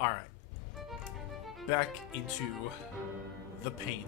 Alright. Back into the pain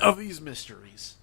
of these mysteries.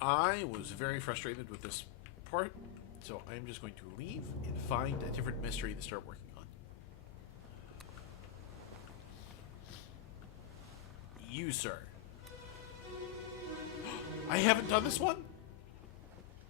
I was very frustrated with this part, so I'm just going to leave and find a different mystery to start working on. You, sir. I haven't done this one?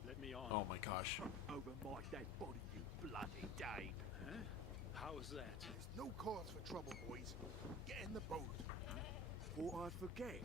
Let me on. Oh my gosh. Over my dead body, you bloody Dane. Huh? How's that? There's no cause for trouble, boys. Get in the boat. Thought I'd forget.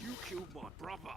You killed my brother.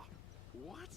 What?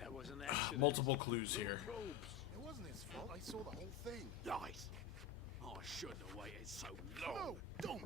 That was an accident. Multiple clues here. Robes. It wasn't his fault. I saw the whole thing. Lies. I shouldn't have waited so long. No, don't.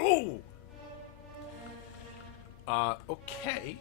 Oh! Okay.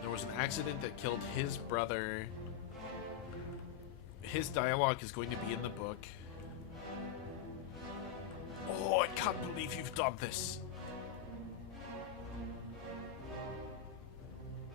There was an accident that killed his brother. His dialogue is going to be in the book. Oh, I can't believe you've done this.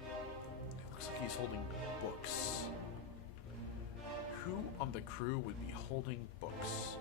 It looks like he's holding books. Who on the crew would be holding books?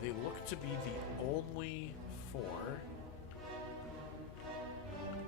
They look to be the only four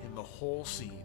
in the whole scene.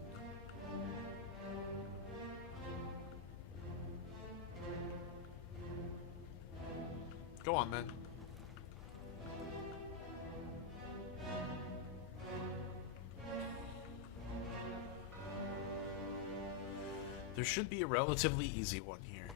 Go on, then. There should be a relatively easy one here.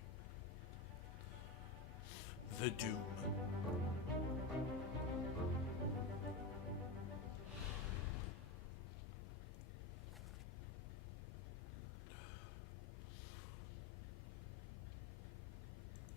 The Doom.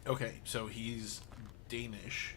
Okay, so he's Danish.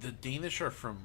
The Danish are from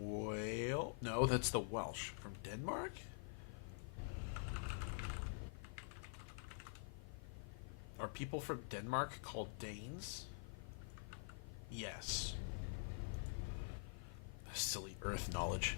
Wales? No, that's the Welsh. From Denmark? Are people from Denmark called Danes? Yes. Silly Earth knowledge.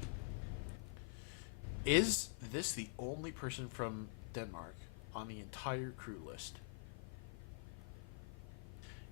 Is this the only person from Denmark on the entire crew list?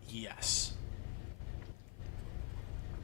Yes.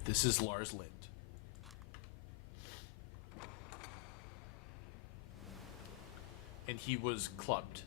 This is Lars Lind. And he was clubbed.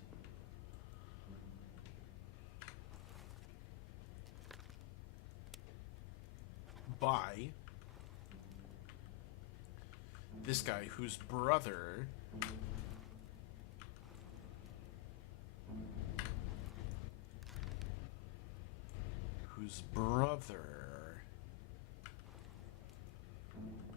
By this guy whose brother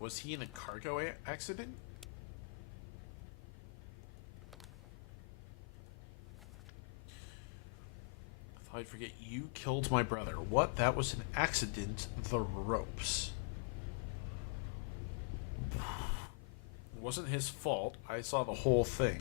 was he in a cargo accident? I thought I'd forget. You killed my brother. What? That was an accident. The ropes. It wasn't his fault. I saw the whole thing.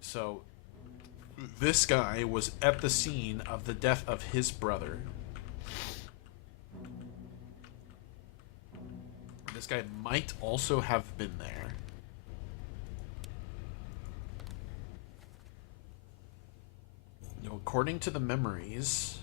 So, this guy was at the scene of the death of his brother. This guy might also have been there. Now, according to the memories,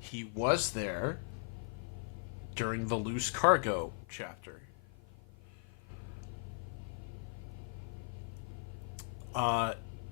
he was there during the loose cargo chapter.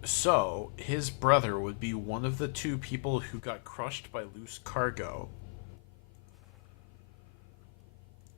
So his brother would be one of the two people who got crushed by loose cargo.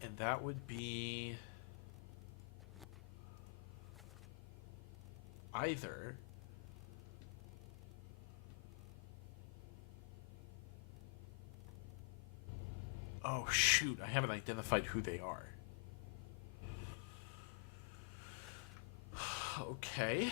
And that would be either oh shoot, I haven't identified who they are. Okay.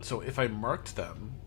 So if I marked them –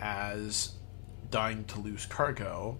as dying to lose cargo,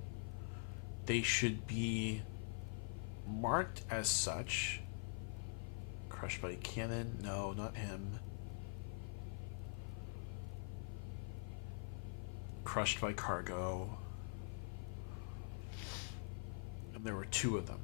they should be marked as such. Crushed by a cannon? No, not him. Crushed by cargo. And there were 2 of them.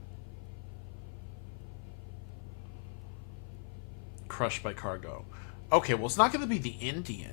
Crushed by cargo. Okay, well, it's not going to be the Indian.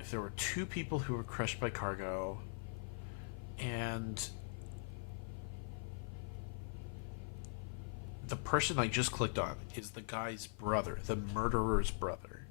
If there were 2 people who were crushed by cargo, and the person I just clicked on is the guy's brother, the murderer's brother.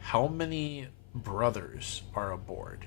How many brothers are aboard?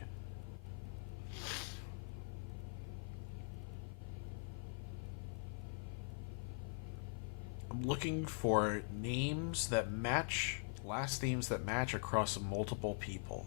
I'm looking for names that match, last names that match across multiple people.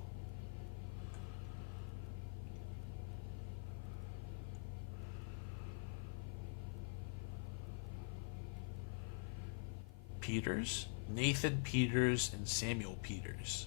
Peters, Nathan Peters, and Samuel Peters.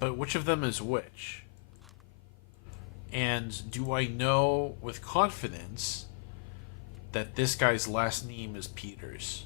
But which of them is which? And do I know with confidence that this guy's last name is Peters?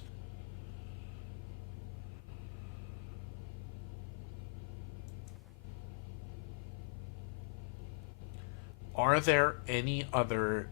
Are there any other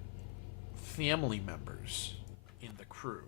family members in the crew?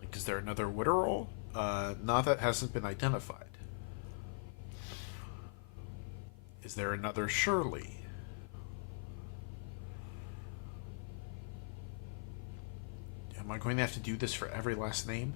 Like, is there another Witterell? No, that hasn't been identified. Is there another Shirley? Am I going to have to do this for every last name?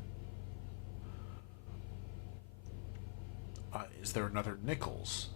Is there another Nichols?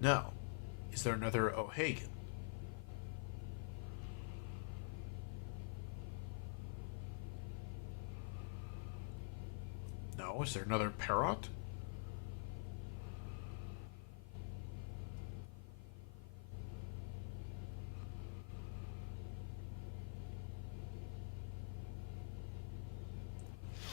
No. Is there another O'Hagan? No. Is there another Perrott?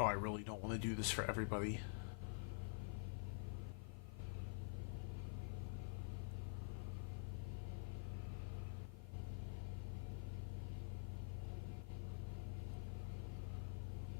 Oh, I really don't want to do this for everybody.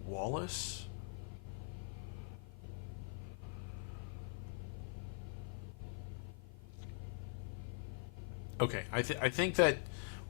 Wallace? Okay, I think that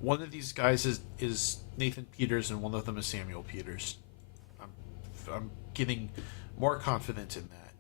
one of these guys is Nathan Peters and one of them is Samuel Peters. I'm getting more confident in that.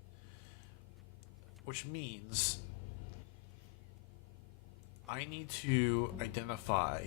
Which means I need to identify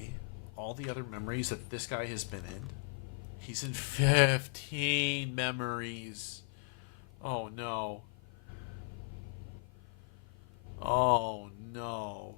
all the other memories that this guy has been in. He's in 15 memories. Oh no. Oh no.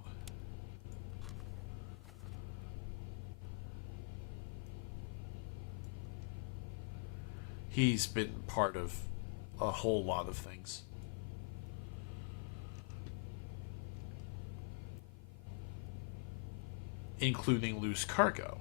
He's been part of a whole lot of things. Including loose cargo.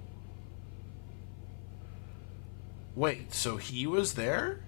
Wait, so he was there?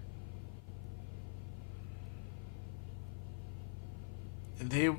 They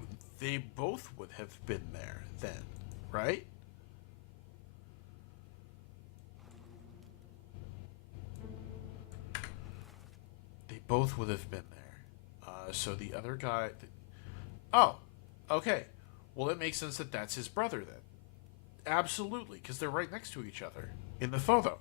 both would have been there then, right? They both would have been there. So the other guy... Oh, okay. Well, it makes sense that that's his brother then. Absolutely, because they're right next to each other in the photo.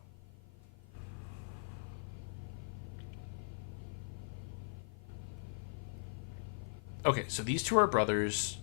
Okay, so these 2 are brothers.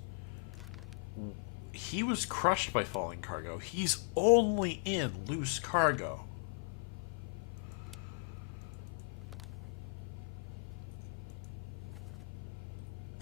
He was crushed by falling cargo. He's only in loose cargo.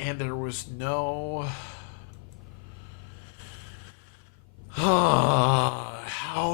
And there was no...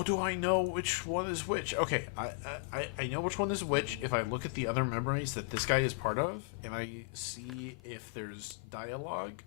How do I know which one is which? Okay, I know which one is which if I look at the other memories that this guy is part of, and I see if there's dialogue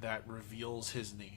that reveals his name.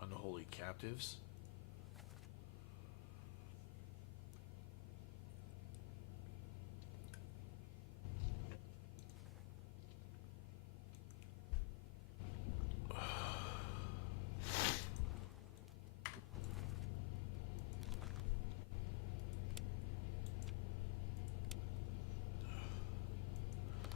Unholy captives.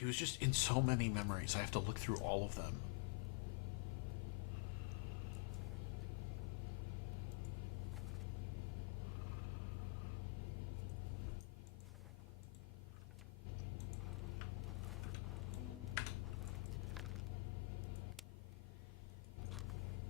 He was just in so many memories. I have to look through all of them.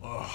Ugh.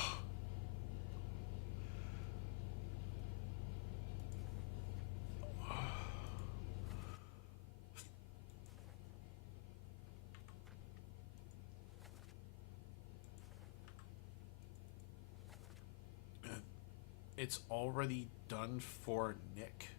It's already done for Nick.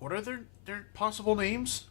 What are their possible names?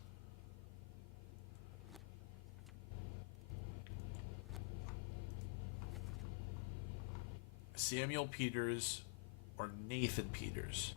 Samuel Peters or Nathan Peters.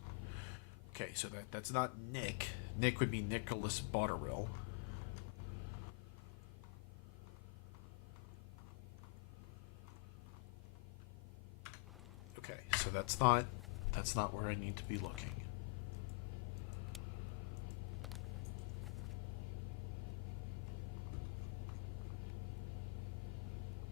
Okay, so that's not Nick. Nick would be Nicholas Botterill. Okay, so that's not where I need to be looking.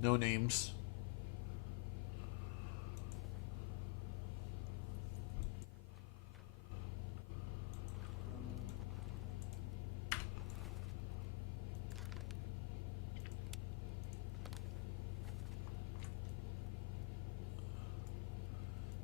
No names.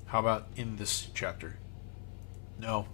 How about in this chapter? No.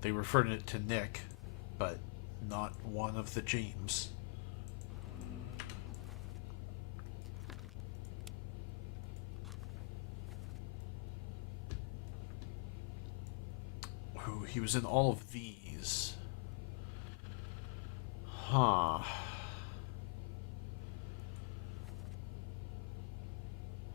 They referred it to Nick, but not one of the James. Who he was in all of these. Huh.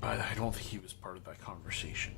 But I don't think he was part of that conversation.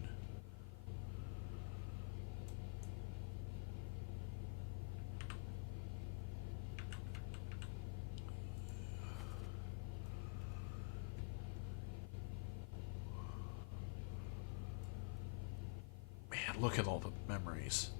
Man, look at all the memories.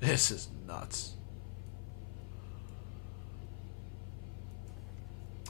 This is nuts.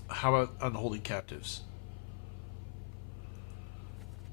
How about Unholy Captives?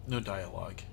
No dialogue.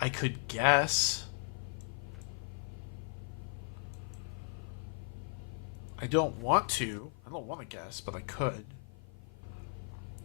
I could guess. I don't want to. I don't want to guess, but I could.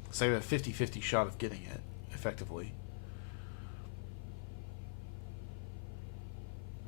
Because I have a 50-50 shot of getting it, effectively.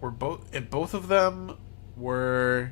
Both of them were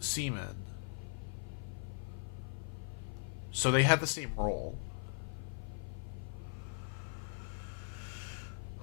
seamen. So they had the same role.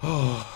Oh.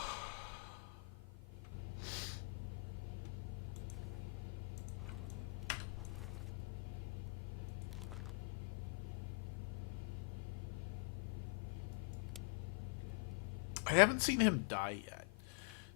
I haven't seen him die yet.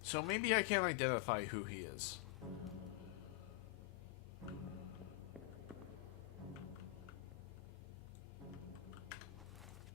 So maybe I can't identify who he is.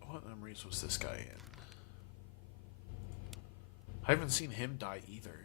What memories was this guy in? I haven't seen him die either.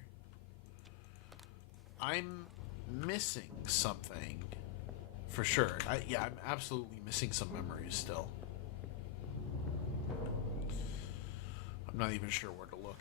I'm missing something. For sure. Yeah, I'm absolutely missing some memories still. I'm not even sure where to look.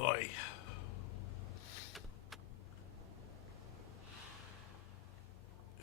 Oi.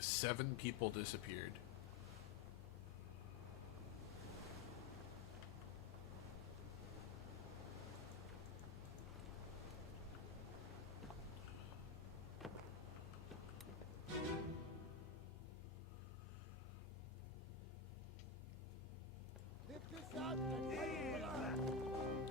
Seven people disappeared.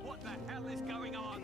What the hell is going on?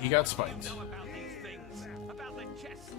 He got spiked. Know about these things? About the chest?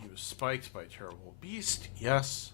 He was spiked by a terrible beast. Yes.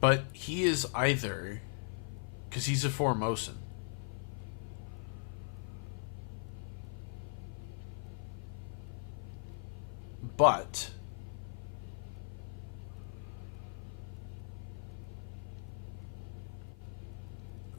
But he is either, because he's a Formosan. But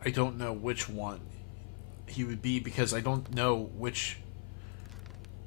I don't know which one he would be, because I don't know which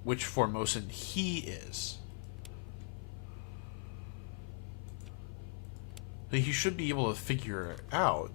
Formosan he is. But he should be able to figure it out.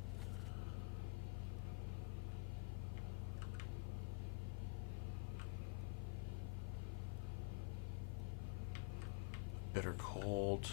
Bitter cold.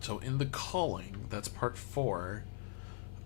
So in the calling, that's part 4.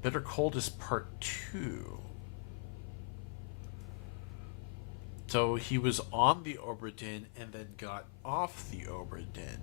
Bitter cold is part 2. So he was on the Obra Dinn and then got off the Obra Dinn.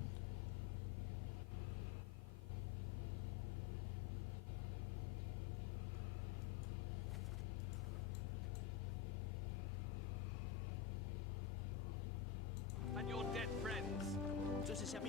And your dead friends. 这是什么？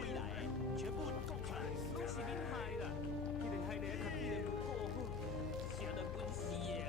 未来全部供出来，都是你害的。你哋害你一及你哋唔過好，想得本事啊！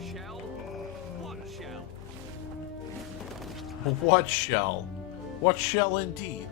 Shell? What shell? What shell? What shell indeed?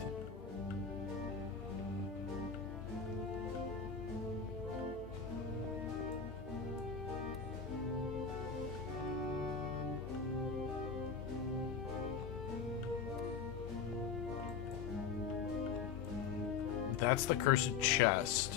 That's the cursed chest.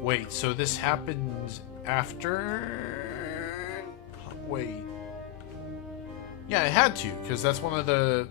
Wait, so this happened after... Wait. Yeah, it had to, because that's one of the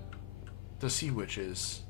sea witches.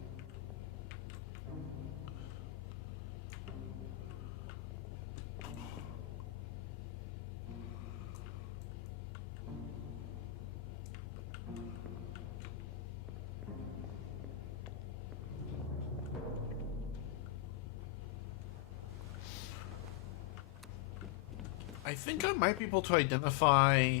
I think I might be able to identify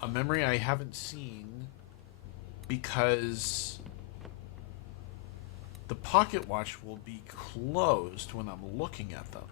a memory I haven't seen, because the pocket watch will be closed when I'm looking at them.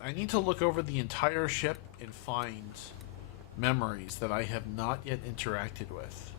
I need to look over the entire ship and find memories that I have not yet interacted with.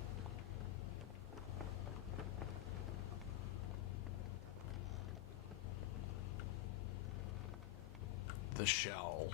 The shell.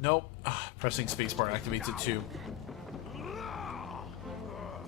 Nope. Pressing spacebar activates it too.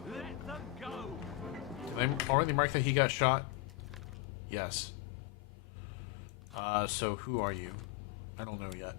Let them go. Did I already mark that he got shot? Yes. So who are you? I don't know yet.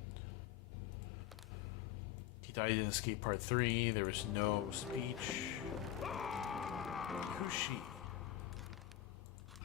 He died in Escape Part 3. There was no speech. Who's she?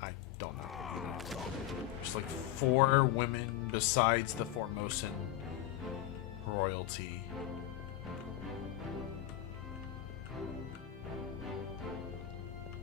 I don't know either. There's like 4 women besides the Formosan royalty.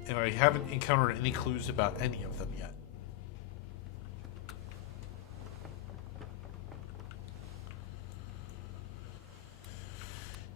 And I haven't encountered any clues about any of them yet.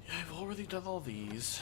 Yeah, I've already done all these.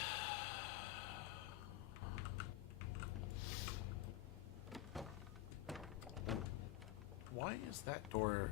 Why is that door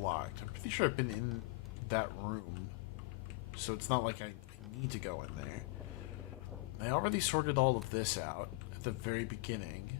locked? I'm pretty sure I've been in that room, so it's not like I need to go in there. I already sorted all of this out at the very beginning.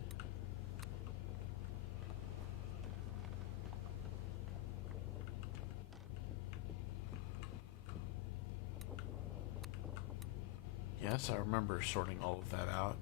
Yes, I remember sorting all of that out.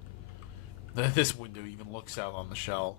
This window even looks out on the shell.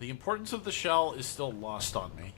The importance of the shell is still lost on me.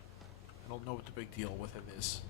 I don't know what the big deal with it is.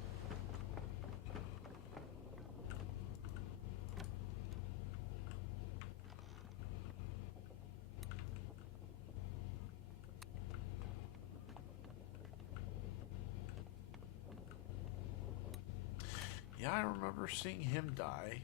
Yeah, I remember seeing him die.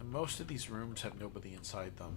And most of these rooms have nobody inside them.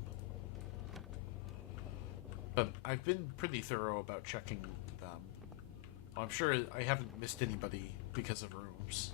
But I've been pretty thorough about checking them. I'm sure I haven't missed anybody because of rooms.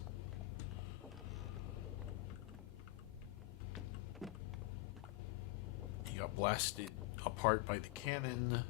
He got blasted apart by the cannon.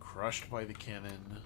Crushed by the cannon.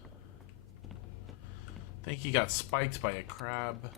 I think he got spiked by a crab.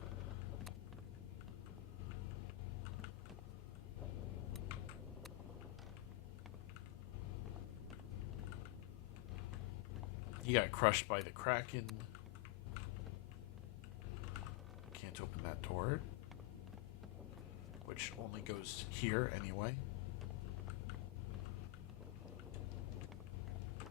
He got crushed by the kraken. Can't open that door. Which only goes here anyway.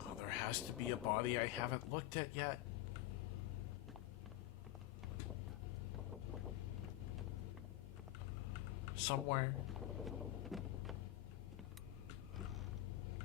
Oh, there has to be a body I haven't looked at yet. Somewhere.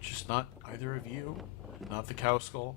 Just not either of you. Not the cow skull.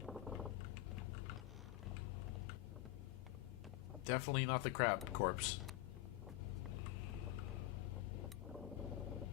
Definitely not the crab corpse.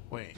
Wait.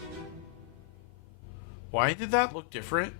Why did that look different?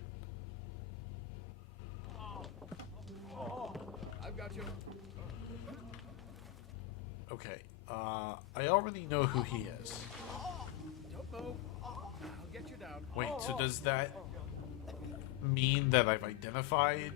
I've got you. Okay. I already know who he is. Don't move. I'll get you down. Wait, so does that mean that I've identified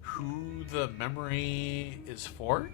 who the memory is for?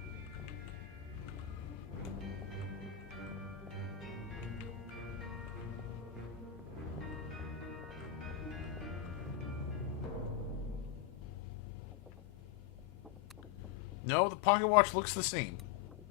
No, the pocket watch looks the same.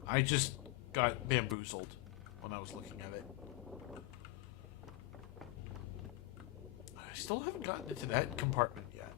I just got bamboozled when I was looking at it. I still haven't gotten into that compartment yet.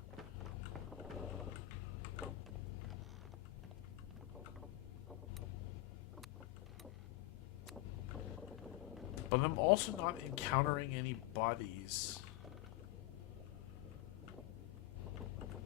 But I'm also not encountering any bodies.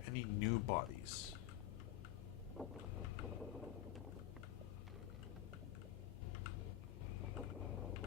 Any new bodies.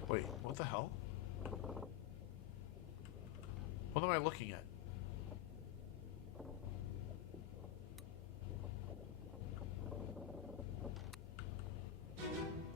Wait, what the hell? What am I looking at?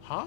Huh?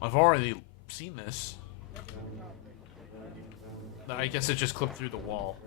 I've already seen this. I guess it just clipped through the wall.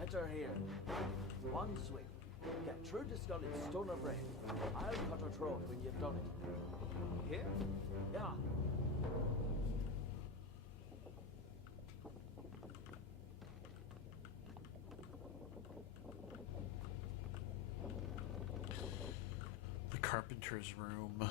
Enter here. One swing. Get through the skull in stone of red. I'll cut her throat when you've done it. Here? Yeah. The carpenter's room.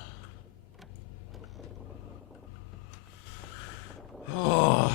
Oh.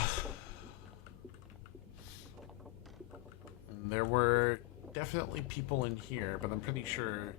definitely people in here, but I'm pretty sure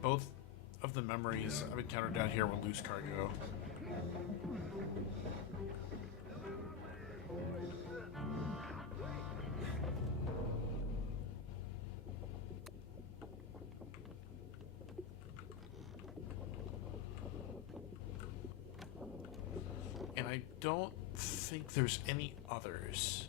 both of the memories I've encountered down here were loose cargo. And I don't think there's any others.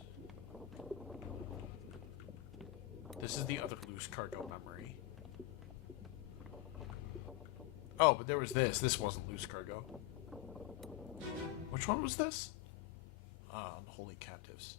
This is the other loose cargo memory. Oh, but there was this. This wasn't loose cargo. Which one was this? Unholy captives.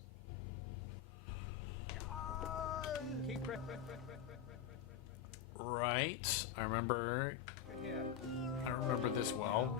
Right. I remember this well.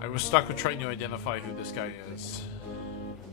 I was stuck with trying to identify who this guy is.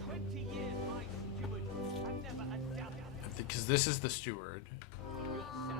20 years, my steward. I've never adapted. Because this is the steward.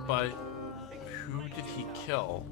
But who did he kill?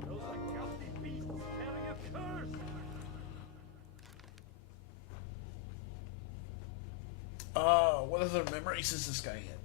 What other memories is this guy in?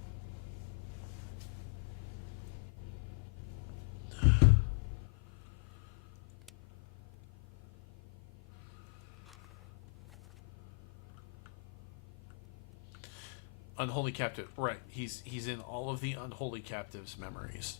Unholy captive, right? He's in all of the unholy captives memories.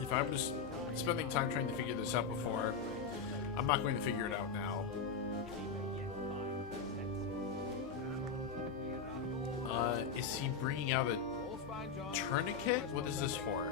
If I was spending time trying to figure this out before, I'm not going to figure it out now. Is he bringing out a tourniquet? What is this for?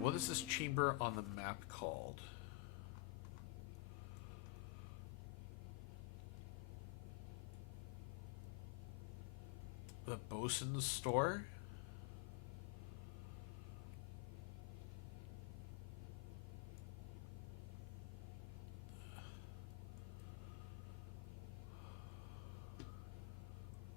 What is this chamber on the map called? The bosun's store?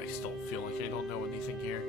I still feel like I don't know anything here.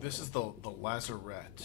This is the lazarette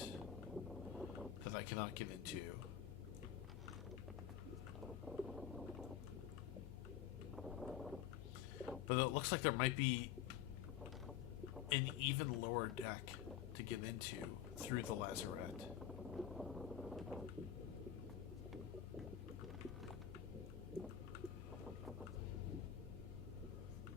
that I cannot get into. But it looks like there might be an even lower deck to get into through the lazarette.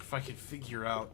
If I could figure out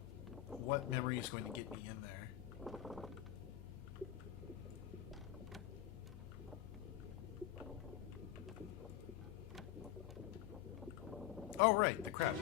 what memory is going to get me in there. Oh, right, the crab.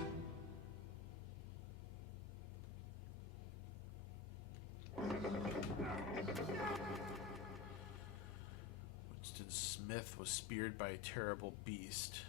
Winston Smith was speared by a terrible beast.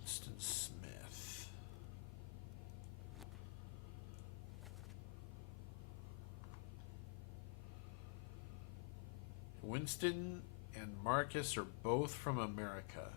Winston Smith. Winston and Marcus are both from America.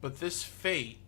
But this fate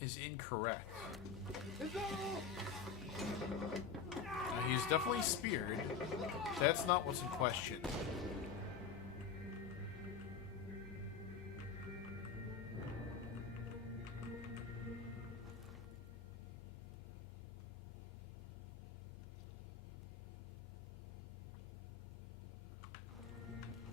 is incorrect. He's definitely speared. That's not what's in question.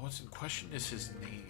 What's in question is his name.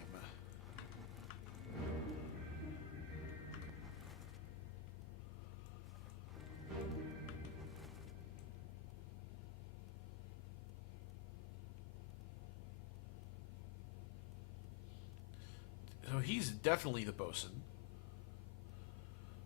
he's definitely the bosun.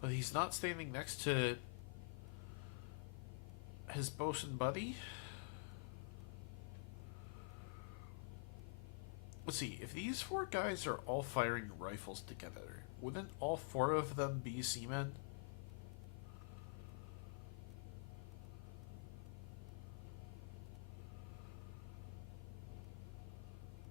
But he's not standing next to his bosun buddy? Let's see, if these 4 guys are all firing rifles together, wouldn't all 4 of them be seamen?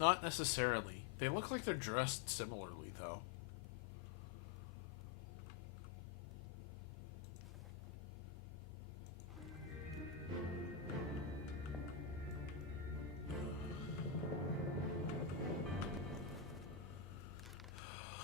Not necessarily. They look like they're dressed similarly, though.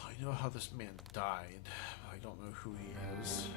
I know how this man died, but I don't know who he is.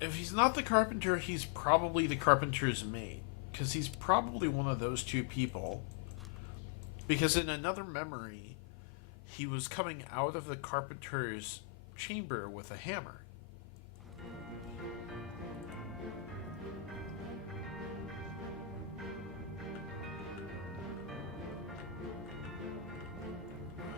If he's not the carpenter, he's probably the carpenter's mate. Because he's probably one of those 2 people. Because in another memory, he was coming out of the carpenter's chamber with a hammer.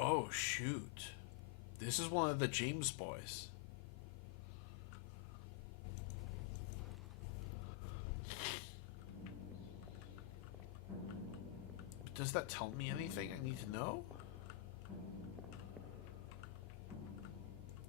Oh, shoot. This is one of the James boys. Does that tell me anything I need to know?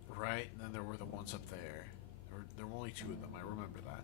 Right, and then there were the ones up there. There were only 2 of them, I remember that.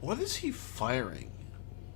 What is he firing?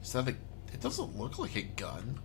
Is that a... It doesn't look like a gun.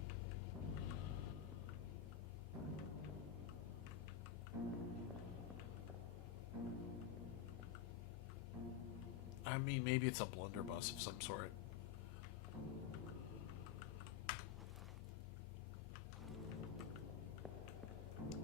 I mean, maybe it's a blunderbuss of some sort.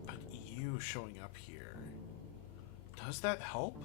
But you showing up here... Does that help?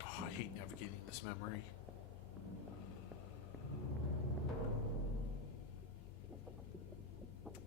Oh, I hate navigating this memory.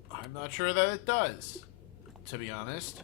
I'm not sure that it does, to be honest.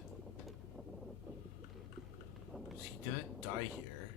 He didn't die here.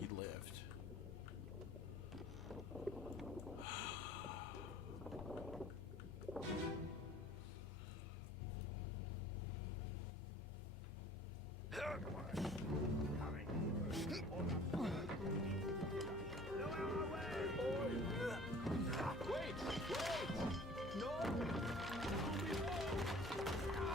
He lived.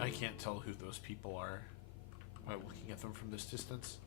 I can't tell who those people are by looking at them from this distance.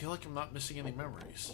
feel like I'm not missing any memories.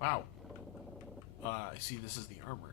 Wow. I see this is the armory.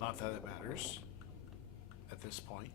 Not that it matters at this point.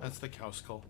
That's the cow skull.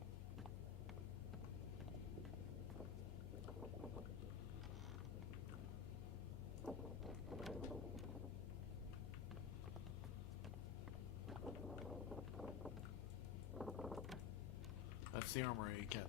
That's the armory again.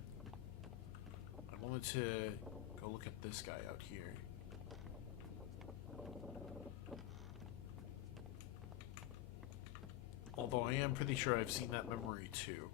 I wanted to go look at this guy out here. Although I am pretty sure I've seen that memory too.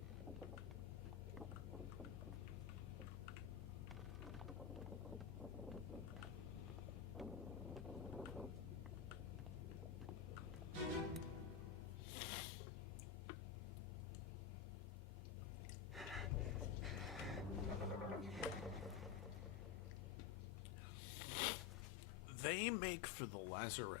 They make for the lazarette.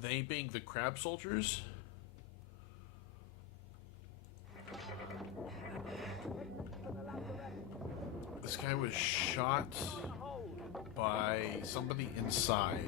They being the crab soldiers. This guy was shot by somebody inside.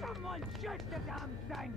Someone shoot the damn thing!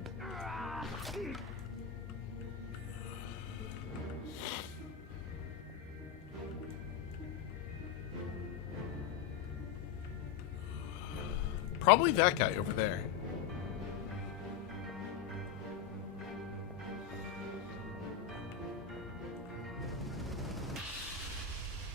Probably that guy over there.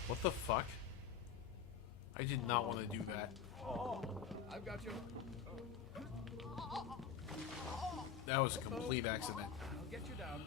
What the fuck? I did not want to do that. I've got you. That was a complete accident. I'll get you down.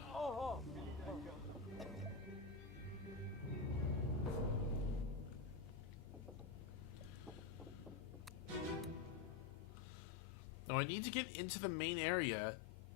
Now I need to get into the main area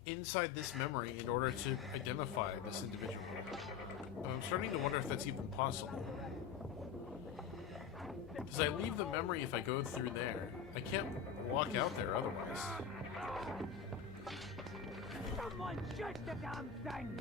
inside this memory in order to identify this individual. But I'm starting to wonder if that's even possible. Because I leave the memory if I go through there. I can't walk out there otherwise. Someone shoot the damn thing!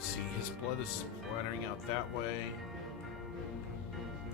See, his blood is splattering out that way.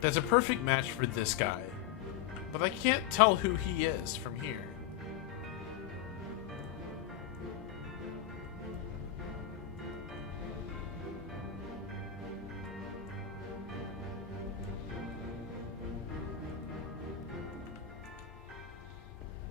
That's a perfect match for this guy. But I can't tell who he is from here.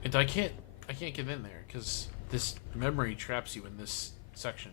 And I can't get in there because this memory traps you in this section.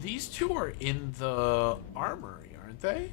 These two are in the armory, aren't they?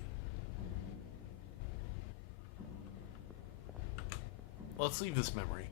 Let's leave this memory.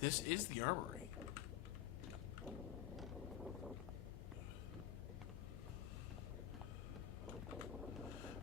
This is the armory.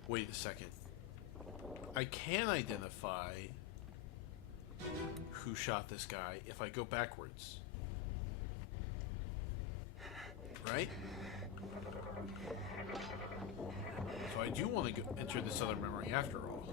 Wait a second. I can identify who shot this guy if I go backwards. Right? So I do want to enter this other memory after all.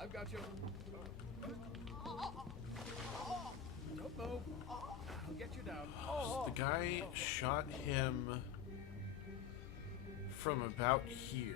I've got you. guy shot him from about here.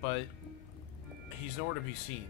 But he's nowhere to be seen.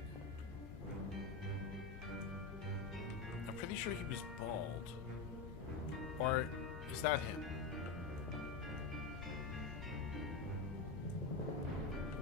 I'm pretty sure he was bald. Or is that him?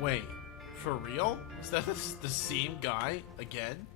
Wait, for real? Is that the same guy again?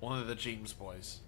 One of the James boys.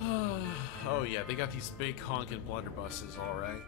Oh yeah, they got these big honking blunderbusses, alright.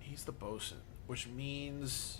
He's the bosun, which means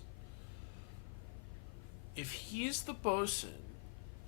if he's the bosun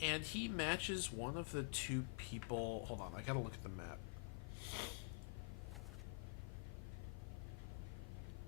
and he matches one of the two people... Hold on, I gotta look at the map.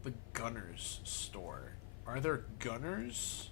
The gunner's store. Are there gunners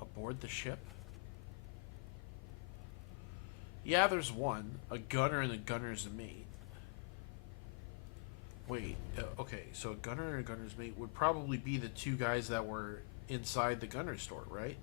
aboard the ship? Yeah, there's one. A gunner and a gunner's mate. Wait, okay, so a gunner and a gunner's mate would probably be the two guys that were inside the gunner's store, right?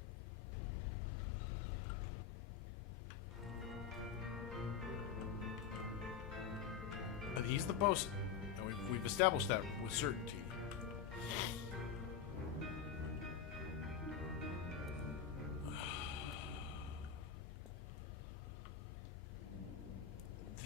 And he's the bosun. And we've established that with certainty.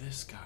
This guy...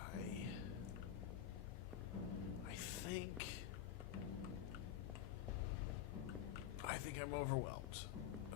I think I'm overwhelmed.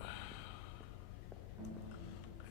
I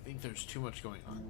think there's too much going on.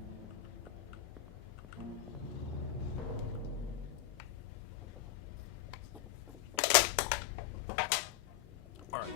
Alright,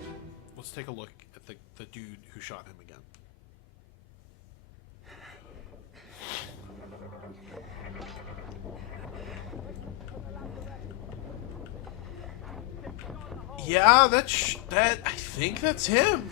let's take a look at the dude who shot him again. Yeah, that I think that's him.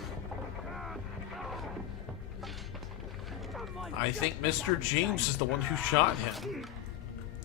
I think Mr. James is the one who shot him.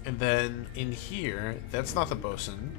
And then in here, that's not the bosun.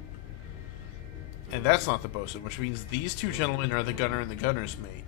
And that's not the bosun, which means these two gentlemen are the gunner and the gunner's mate.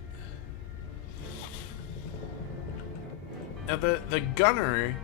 Now the gunner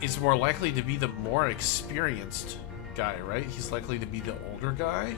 is more likely to be the more experienced guy, right? He's likely to be the older guy.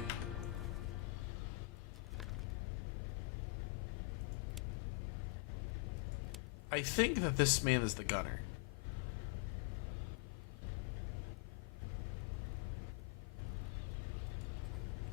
I think that this man is the gunner.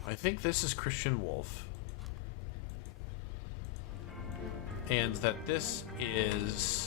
I think this is Christian Wolf. And that this is...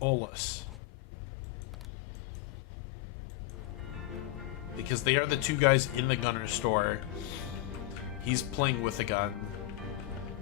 Olus. Because they are the two guys in the gunner store. He's playing with a gun.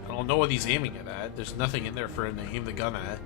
I don't know what he's aiming it at. There's nothing in there for him to aim the gun at.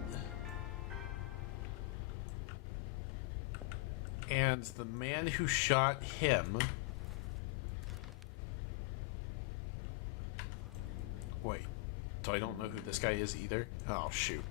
And the man who shot him... Wait. So I don't know who this guy is either? Oh, shoot.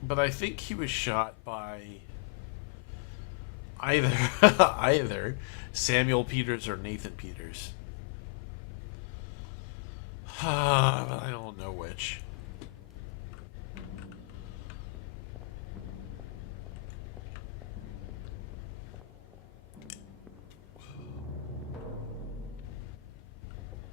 But I think he was shot by either Samuel Peters or Nathan Peters. But I don't know which.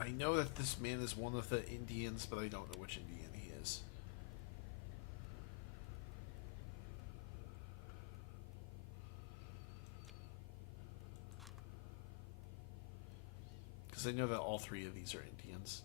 I know that this man is one of the Indians, but I don't know which Indian he is. Because I know that all three of these are Indians.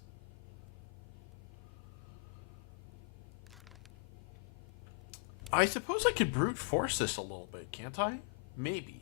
I suppose I could brute force this a little bit, can't I? Maybe.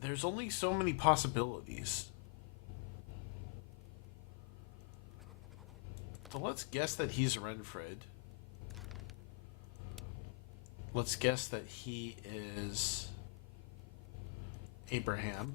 There's only so many possibilities. So let's guess that he's Renfred. Let's guess that he is Abraham.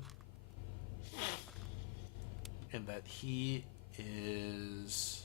And that he is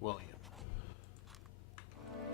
William.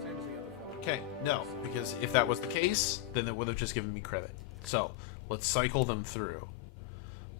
Same as the other fellow. Okay, no, because if that was the case, then it would have just given me credit. So, let's cycle them through.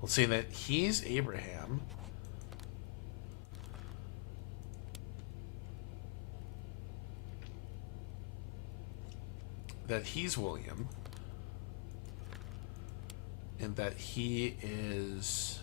Let's say that he's Abraham. That he's William. And that he is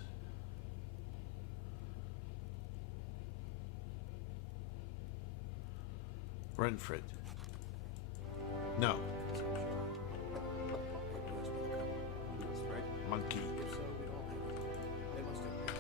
Renfred. No. Monkey. If so, we'd all have it. They must have.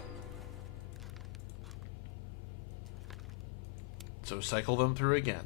So cycle them through again.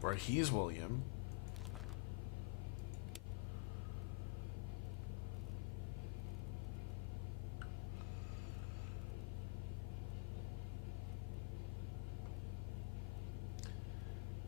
Where he's William.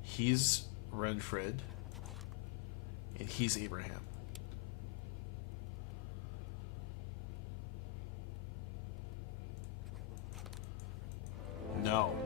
He's Renfred. And he's Abraham. No.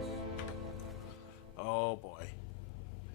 Oh boy.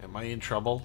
Am I in trouble?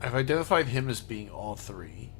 I've identified him as being all three,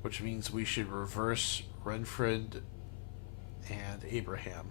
which means we should reverse Renfred and Abraham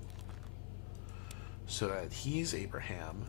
so that he's Abraham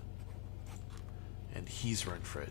and he's Renfred.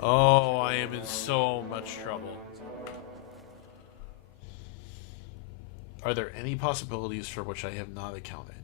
Oh, I am in so much trouble. Are there any possibilities for which I have not accounted?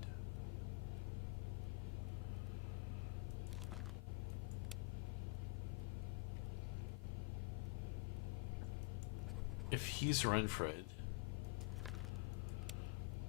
If he's Renfred,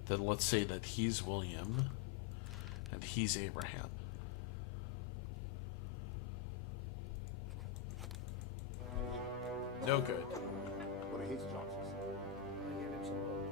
then let's say that he's William and he's Abraham. No good. What are his chances? I gave him some more.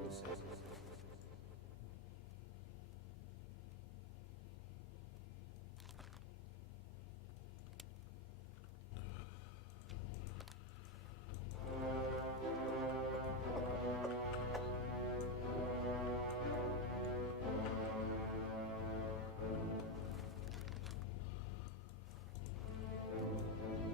We'll see.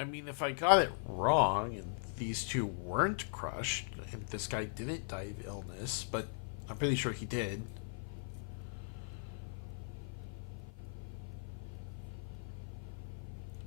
I mean, if I got it wrong and these two weren't crushed and this guy didn't die of illness, but I'm pretty sure he did.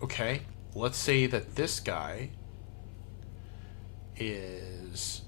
Okay, let's say that this guy is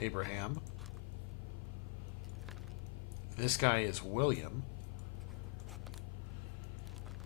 Abraham. This guy is William.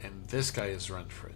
And this guy is Renfred.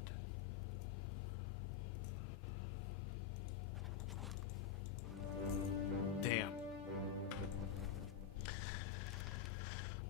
Damn.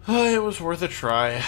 It was worth a try.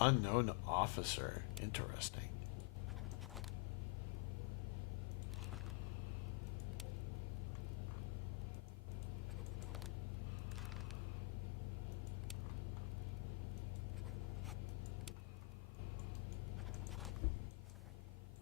Unknown officer. Interesting.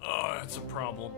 Oh, that's a problem.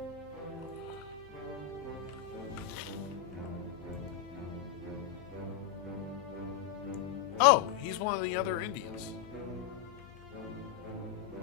Oh, he's one of the other Indians.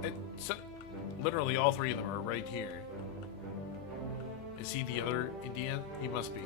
It's literally all three of them are right here. Is he the other Indian? He must be.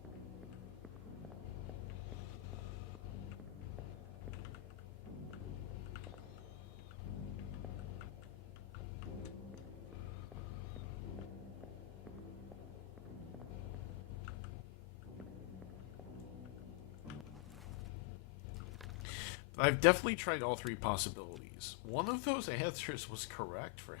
I've definitely tried all three possibilities. One of those answers was correct for him.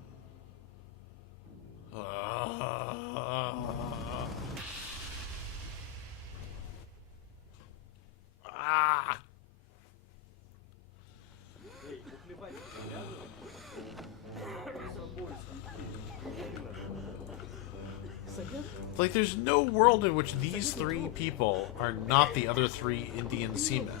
Like, there's no world in which these three people are not the other three Indian seamen.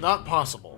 Not possible.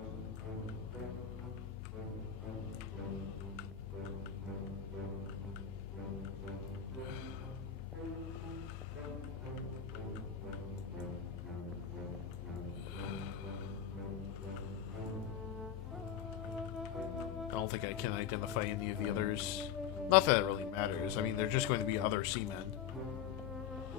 I don't think I can identify any of the others. Not that it really matters. I mean, they're just going to be other seamen.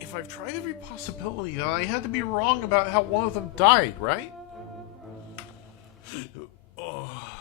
If I've tried every possibility, then I had to be wrong about how one of them died, right? Oh.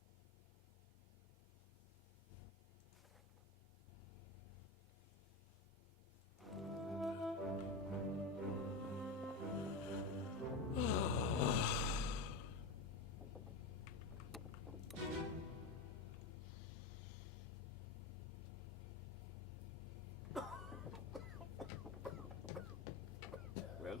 Well,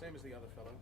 same as the other fellow.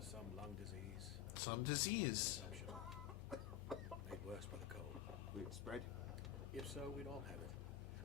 Some lung disease. Some disease. I'm sure. Made worse by the cold. Will it spread? If so, we'd all have it.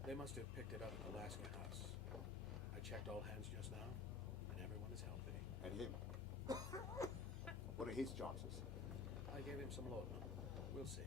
They must have picked it up at the Alaska house. I checked all hands just now, and everyone is healthy. And him? What are his chances? I gave him some laudanum. We'll see.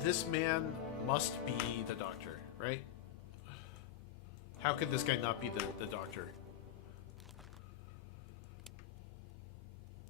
This man must be the doctor, right? How could this guy not be the doctor?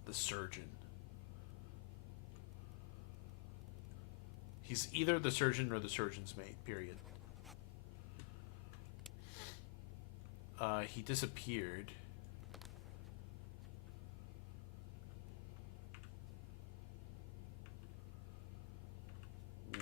The surgeon. He's either the surgeon or the surgeon's mate, period. He disappeared.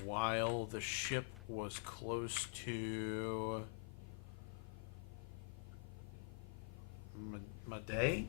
While the ship was close to Maday?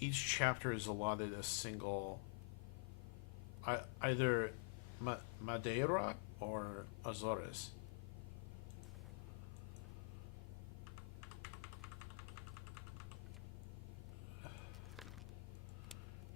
Each chapter is allotted a single either Madeira or Azores.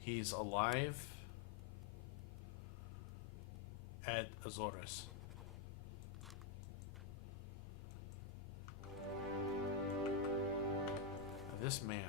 He's alive at Azores. This man.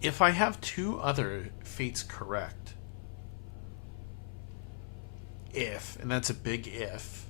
If I have two other fates correct, and that's a big if,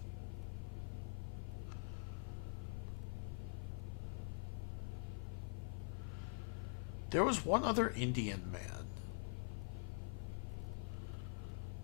there was one other Indian man,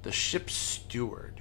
the ship's steward,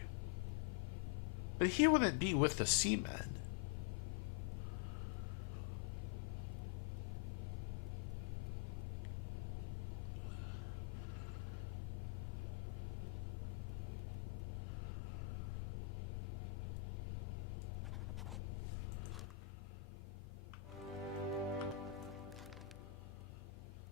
but he wouldn't be with the seamen.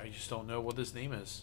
I just don't know what his name is.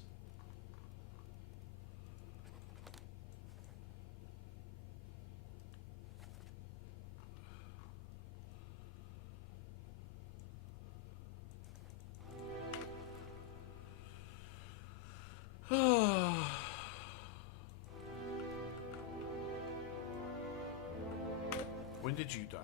When did you die?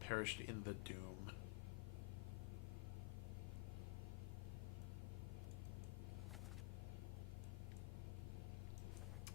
Perished in the doom.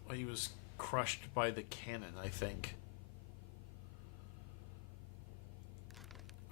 Well, he was crushed by the cannon, I think.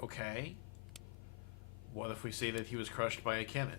Okay. What if we say that he was crushed by a cannon?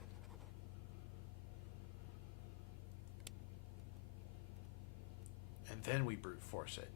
And then we brute force it.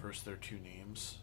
Reverse their two names.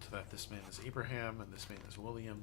So that this man is Abraham and this man is William.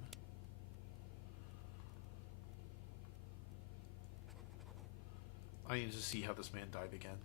I need to see how this man died again.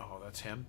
Oh, that's him.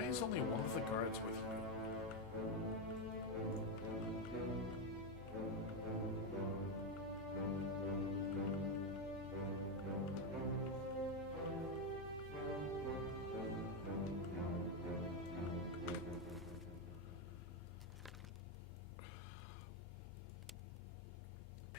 There's only one of the guards with you.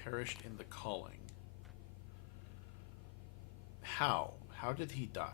Perished in the calling. How? How did he die?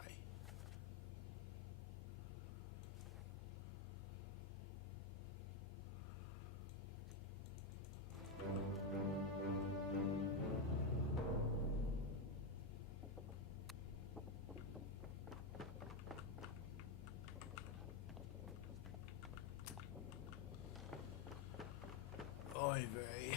Oy vey.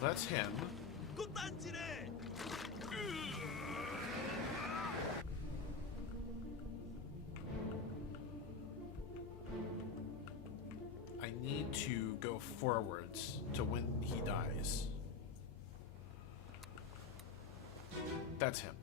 Well, that's him. I need to go forwards to when he dies. That's him.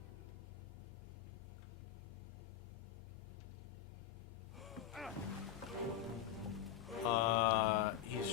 He's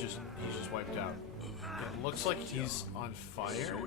just wiped out. It looks like he's on fire.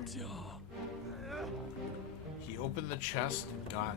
He opened the chest and got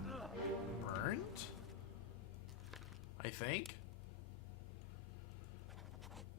burned? I think.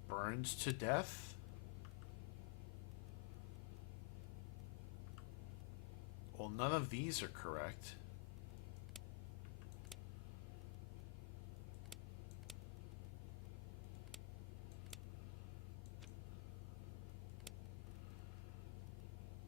Burned to death? Well, none of these are correct.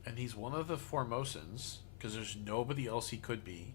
And he's one of the Formosans, because there's nobody else he could be.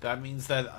That means that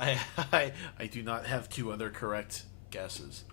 I do not have two other correct guesses.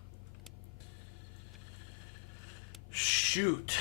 Shoot.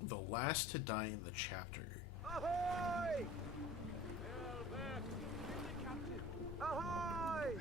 The last to die in the chapter. Ahoy! Ahoy!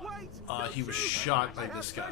Wait! He was shot by this guy.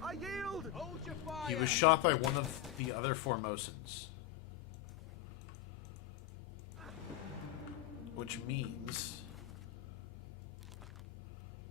I yield! Hold your fire! He was shot by one of the other Formosans. Which means...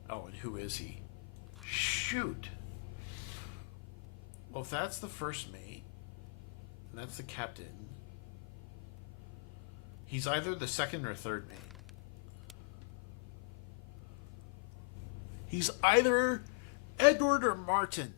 Oh, and who is he? Shoot! Well, if that's the first mate, and that's the captain, he's either the second or third mate. He's either Edward or Martin.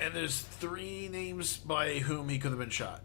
And there's 3 names by whom he could have been shot.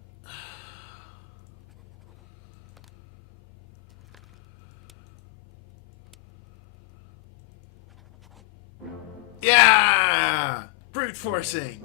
Yeah! Brute forcing.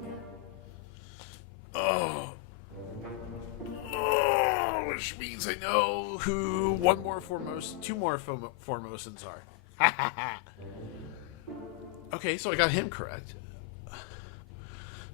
Oh. Oh, which means I know who two more Formosans are. Okay, so I got him correct.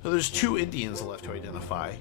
So there's 2 Indians left to identify.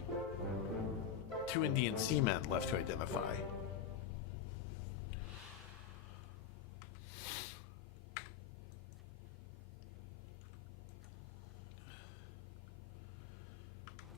2 Indian seamen left to identify.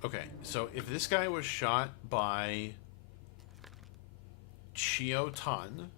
Okay, so if this guy was shot by Chio Tan,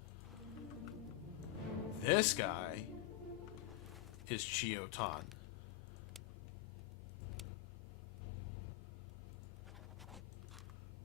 this guy is Chio Tan.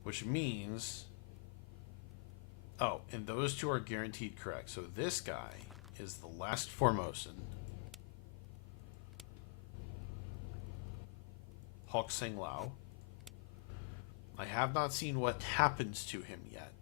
Which means... Oh, and those 2 are guaranteed correct. So this guy is the last Formosan. Hawk Sing Lao. I have not seen what happens to him yet.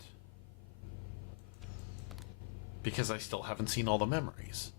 Because I still haven't seen all the memories.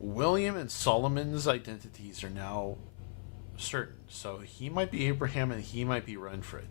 William and Solomon's identities are now certain. So he might be Abraham and he might be Renfred.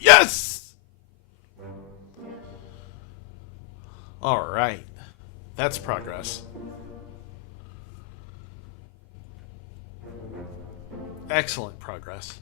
Yes! All right. That's progress. Excellent progress.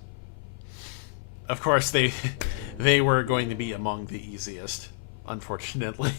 Of course, they were going to be among the easiest, unfortunately.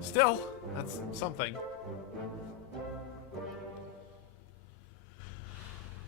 Still, that's something.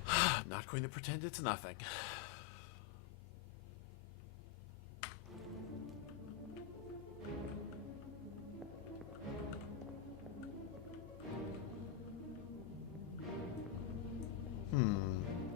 I'm not going to pretend it's nothing.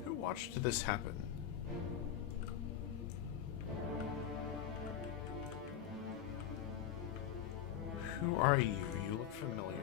Who watched this happen? Who are you? You look familiar.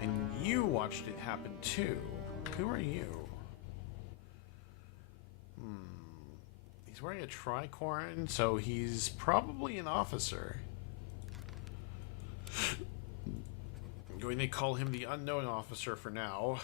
And you watched it happen too. Who are you? He's wearing a tricorn, so he's probably an officer. I'm going to call him the unknown officer for now.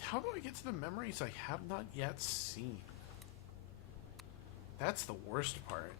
How do I get to the memories I have not yet seen? That's the worst part.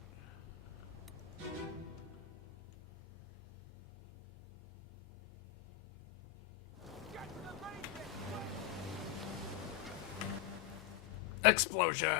Explosion!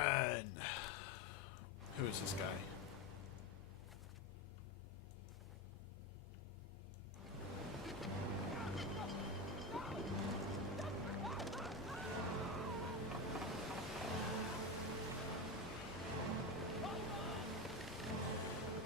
Who is this guy?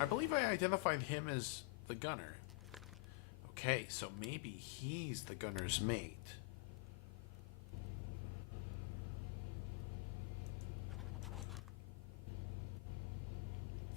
I believe I identified him as the gunner. Okay, so maybe he's the gunner's mate.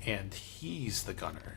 And he's the gunner.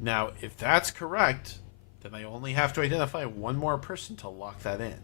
Now, if that's correct, then I only have to identify one more person to lock that in.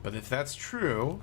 But if that's true,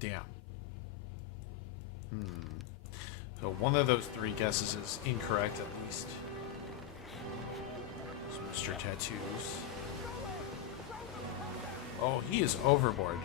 Damn. So one of those three guesses is incorrect, at least. So Mr. Tattoos. Oh, he is overboard.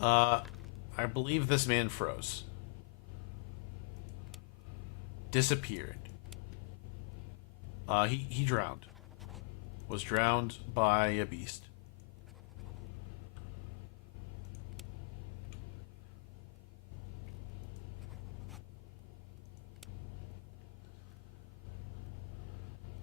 I believe this man froze. Disappeared. He drowned. Was drowned by a beast.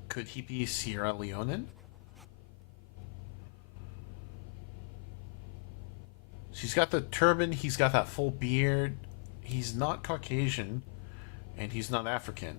Could he be Sierra Leonean? He's got the turban, he's got that full beard. He's not Caucasian, and he's not African.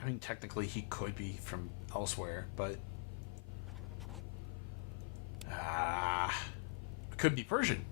I mean, technically he could be from elsewhere, but... could be Persian.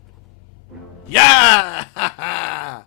Yeah!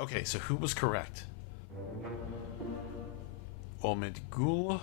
Okay, so who was correct? Omid Gul,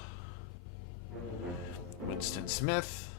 Winston Smith,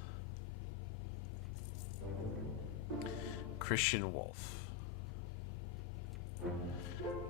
Christian Wolf.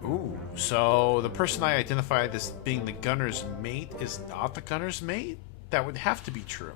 Ooh, so the person I identified as being the gunner's mate is not the gunner's mate? That would have to be true.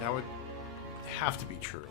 That would have to be true.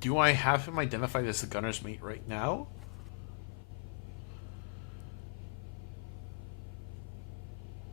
Do I have him identified as the gunner's mate right now?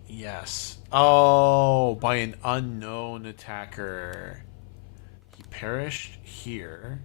Yes. Oh, by an unknown attacker. He perished here.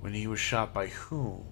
When he was shot by whom?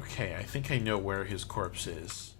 Okay, I think I know where his corpse is.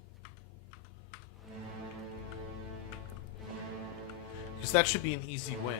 Because that should be an easy win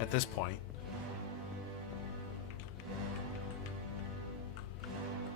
at this point.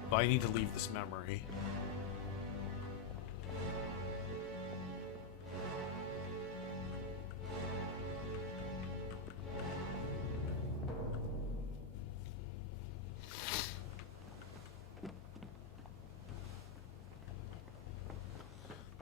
But I need to leave this memory.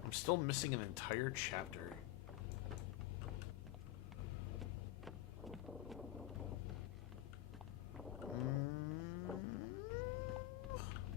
I'm still missing an entire chapter.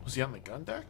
Was he on the gun deck?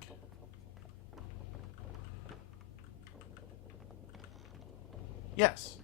Yes.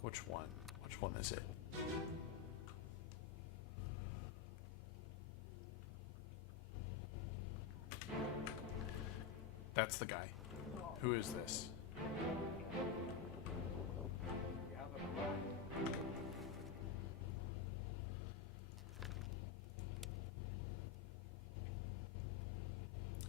Which one? Which one is it? That's the guy. Who is this?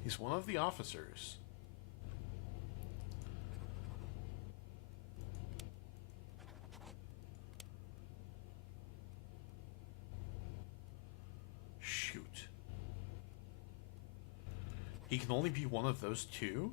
He's one of the officers. Shoot. He can only be one of those two?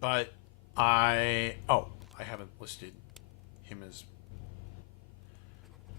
But I haven't listed him as...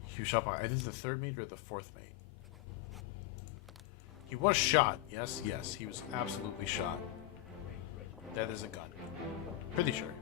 He was shot by either the third mate or the fourth mate. He was shot. Yes, yes, he was absolutely shot. That is a gun. Pretty sure.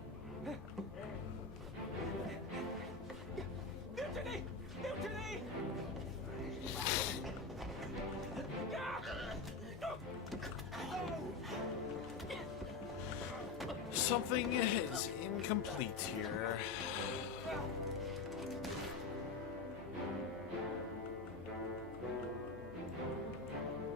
Something is incomplete here.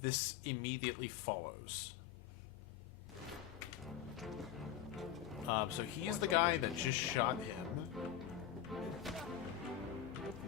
This immediately follows. So he is the guy that just shot him.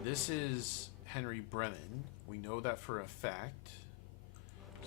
This is Henry Brennan. We know that for a fact.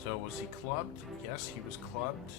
So was he clubbed? Yes, he was clubbed.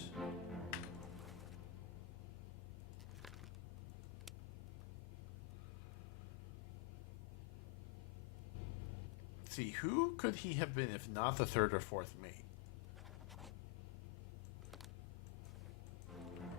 Let's see, who could he have been if not the third or fourth mate?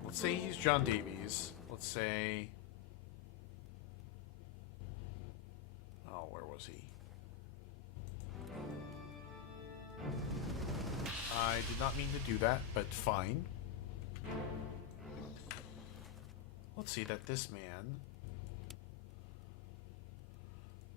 Let's say he's John Davies. Let's say... Oh, where was he? I did not mean to do that, but fine. Let's see that this man...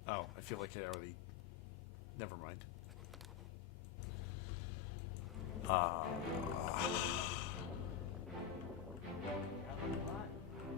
Oh, I feel like I already... Never mind.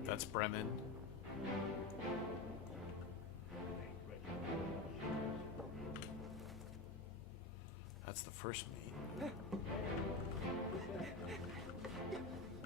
That's Brennan. That's the first mate.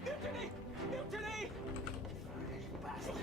Mutiny! Mutiny! Bastard!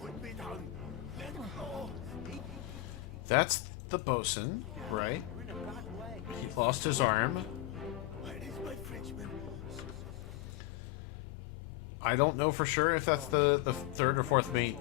Put me down. Let go. That's the bosun, right? We're in a bad way. He lost his arm. Where is my Frenchman? I don't know for sure if that's the third or fourth mate.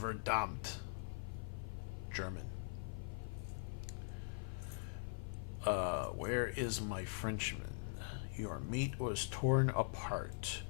Verdammt. German. Where is my Frenchman? Your mate was torn apart.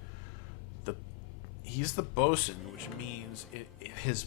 He's the bosun, which means his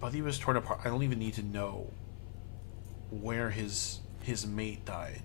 buddy was torn apart. I don't even need to know where his mate died.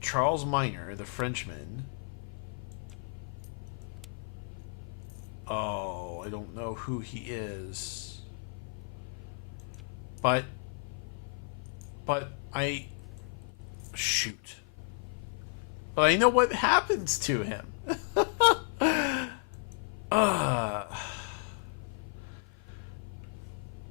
Charles Minor, the Frenchman. Oh, I don't know who he is. But I... Shoot. But I know what happens to him.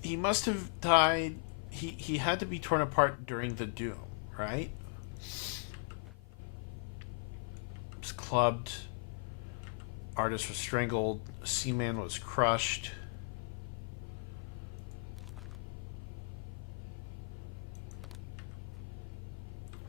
He must have died... He had to be torn apart during the Doom, right? Was clubbed. Artist was strangled. Seaman was crushed.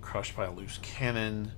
Crushed by a loose cannon.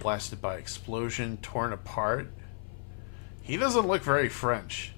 Blasted by explosion. Torn apart. He doesn't look very French.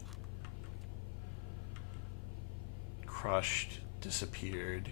Crushed. Disappeared.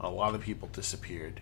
A lot of people disappeared.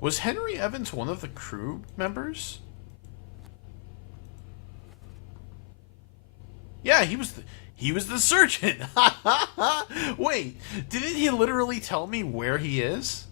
Was Henry Evans one of the crew members? Yeah, he was the surgeon. Wait, didn't he literally tell me where he is?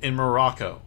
In Morocco.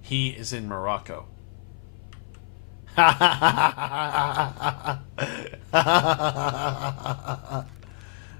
He is in Morocco.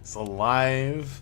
It's alive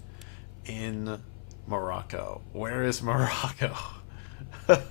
in Morocco. Where is Morocco? I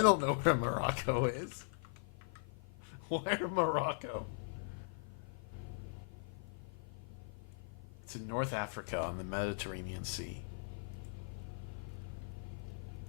don't know where Morocco is. Where Morocco? It's in North Africa on the Mediterranean Sea.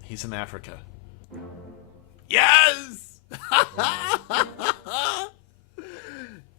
He's in Africa. Yes!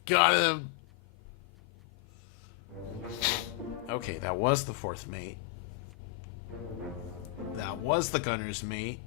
Got him. Okay, that was the fourth mate. That was the gunner's mate.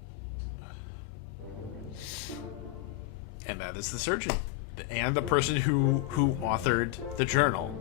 And that is the surgeon. And the person who authored the journal.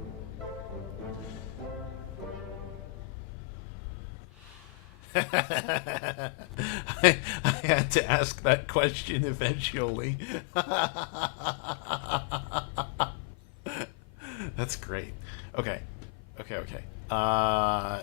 I had to ask that question eventually. That's great. Okay. I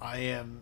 am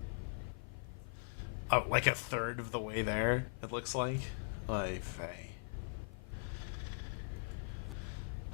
like a third of the way there, it looks like. Like, Faye.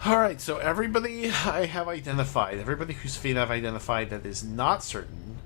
Alright, so everybody I have identified, everybody whose fate I've identified that is not certain.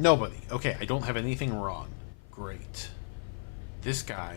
Nobody. Okay, I don't have anything wrong. Great. This guy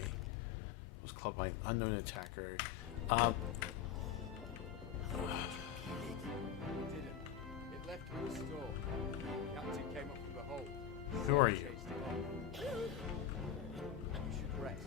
was clubbed by an unknown attacker. It left in the store. Captain came up from the hole. Who are you? Chased it off. You should rest.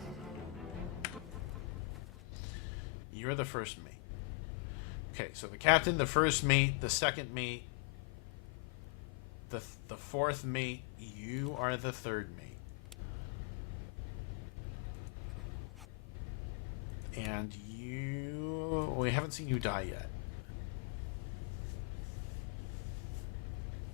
You're the first mate. Okay, so the captain, the first mate, the second mate, the fourth mate, you are the third mate. And we haven't seen you die yet.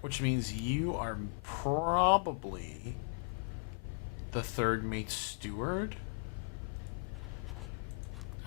Which means you are probably the third mate's steward.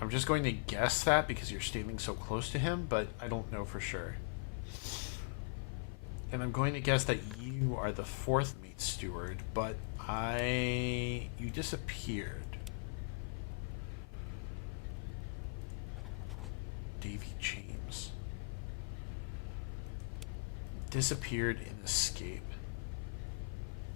I'm just going to guess that because you're standing so close to him, but I don't know for sure. And I'm going to guess that you are the fourth mate steward, but you disappeared. Davy James. Disappeared in escape.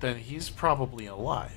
Then he's probably alive.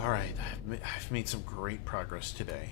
Alright, I've made some great progress today.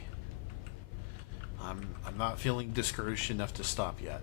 I'm not feeling discouraged enough to stop yet.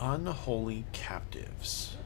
Unholy captives.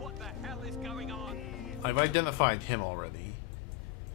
What the hell is going on? I've identified him already.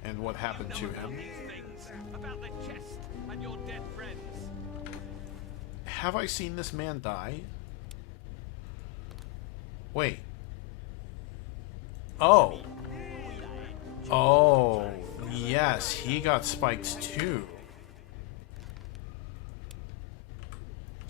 And what happened to him. These things about the chest and your dead friends. Have I seen this man die? Wait. Oh. Oh, yes, he got spiked too.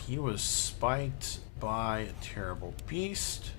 He was spiked by a terrible beast.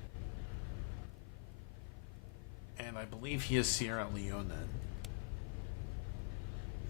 And I believe he is Sierra Leone.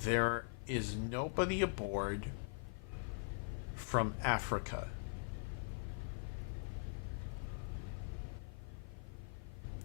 There is nobody aboard from Africa.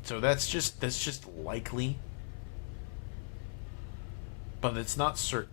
So that's just likely. But it's not certain.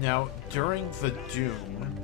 Now, during the Doom,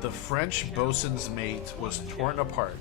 the French bosun's mate was torn apart.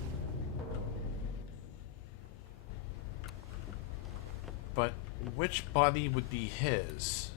But which body would be his?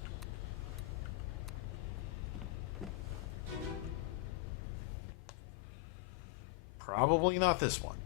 Probably not this one.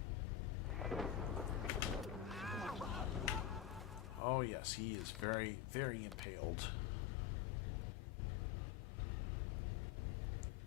Oh yes, he is very, very impaled.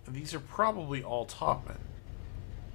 These are probably all topmen,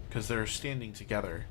because they're standing together.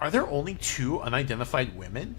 Are there only 2 unidentified women?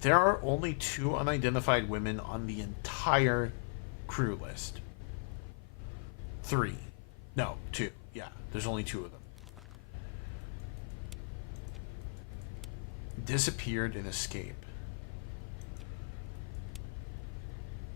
There are only 2 unidentified women on the entire crew list. 3. No, 2. Yeah, there's only 2 of them. Disappeared and escaped.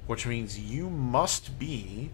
Which means you must be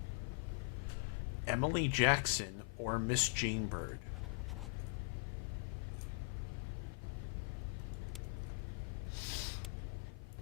Emily Jackson or Miss Jane Bird.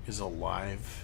Is alive.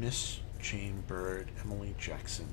Miss Jane Bird, Emily Jackson.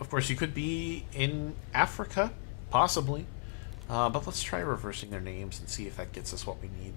Of course, you could be in Africa, possibly. But let's try reversing their names and see if that gets us what we need.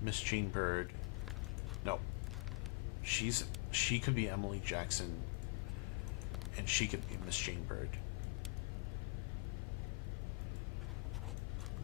Miss Jane Bird. No. She could be Emily Jackson. And she could be Miss Jane Bird.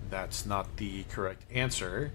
That's not the correct answer.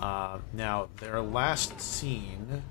Now, their last scene...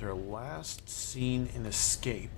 Their last scene in Escape.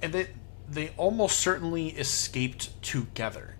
And they almost certainly escaped together.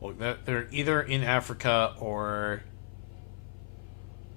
Well, they're either in Africa or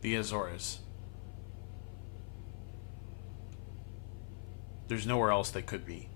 the Azores. There's nowhere else they could be.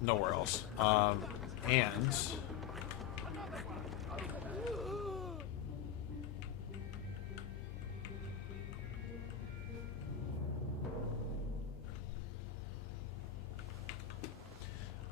Nowhere else. And...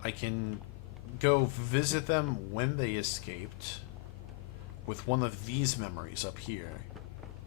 I can go visit them when they escaped with one of these memories up here.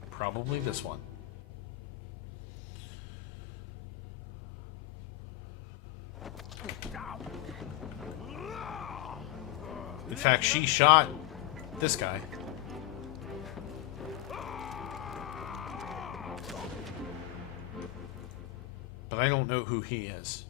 Probably this one. In fact, she shot this guy. But I don't know who he is.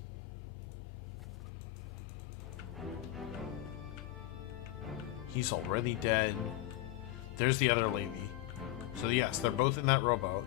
He's already dead. There's the other lady. So yes, they're both in that rowboat.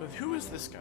But who is this guy?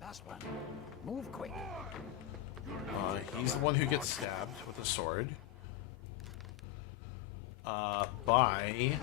Last one. Move quick. He's the one who gets stabbed with a sword. By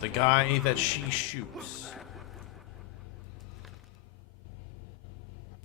the guy that she shoots.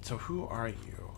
So who are you?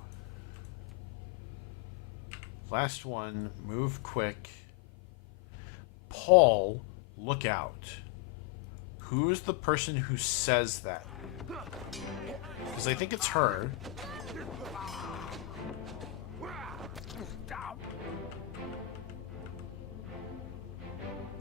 Last one, move quick. Paul, look out. Who is the person who says that? Because I think it's her.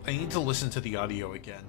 I need to listen to the audio again.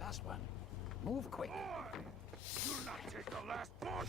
Last one. Move quick. Do not take the last one.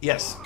Yes.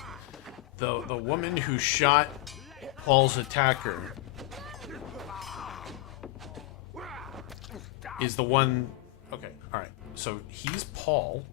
The woman who shot Paul's attacker is the one... Okay, alright. So he's Paul.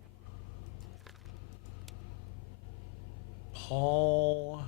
Paul.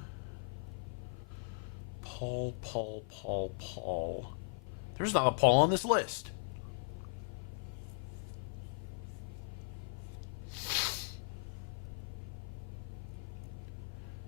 There's not a Paul on this list.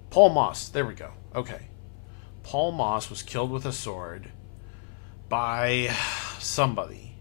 Paul Moss. There we go. Okay. Paul Moss was killed with a sword by somebody.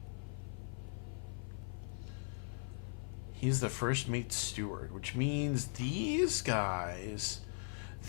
He's the first mate steward, which means these guys,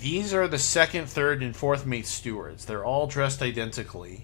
these are the second, third, and fourth mate stewards. They're all dressed identically.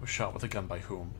Was shot with a gun by whom?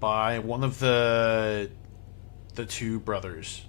By one of the two brothers.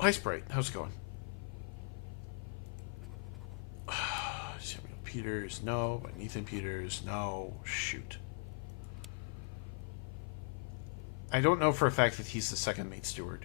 Hi, Sprite. How's it going? Samuel Peters, no. By Nathan Peters, no. Shoot. I don't know for a fact that he's the second mate steward.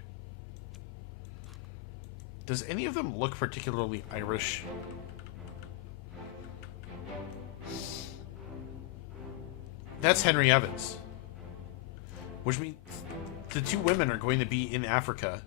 Does any of them look particularly Irish? That's Henry Evans. Which means the two women are going to be in Africa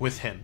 with him.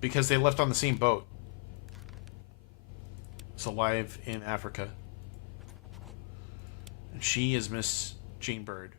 Because they left on the same boat. It's alive in Africa. And she is Miss Jane Bird.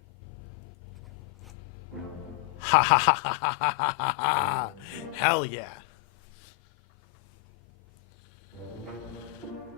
Ha ha ha ha ha ha ha ha! Hell yeah!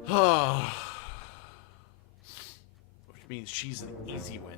Oh. Which means she's an easy win.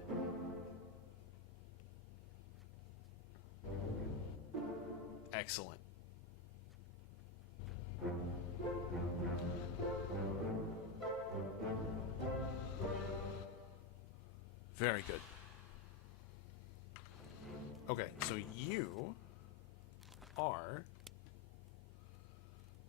Excellent. Very good. Okay, so you are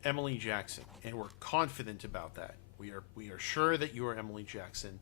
Emily Jackson, and we're confident about that. We are sure that you are Emily Jackson,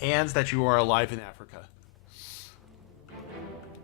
and that you are alive in Africa.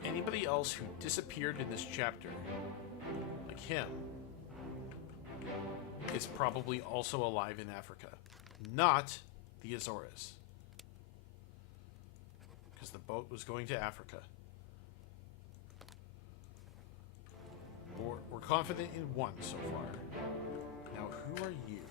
Anybody else who disappeared in this chapter, like him, is probably also alive in Africa, not the Azores, because the boat was going to Africa. We're confident in one so far. Now, who are you?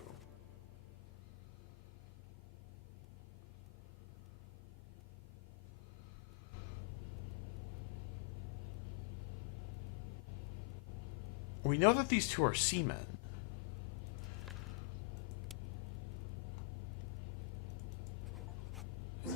We know that these two are seamen.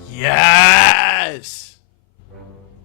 Yes!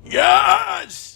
Yes!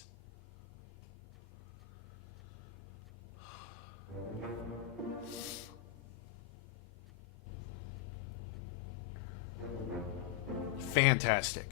Fantastic.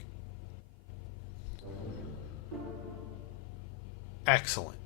Excellent.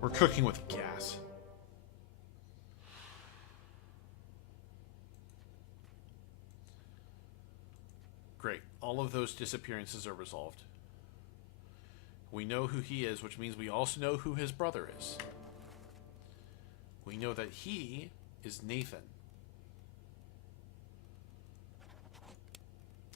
We're cooking with gas. Great. All of those disappearances are resolved. We know who he is, which means we also know who his brother is. We know that he is Nathan.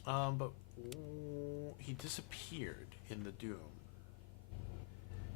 But he disappeared in the Doom.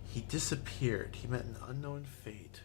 He disappeared. He met an unknown fate.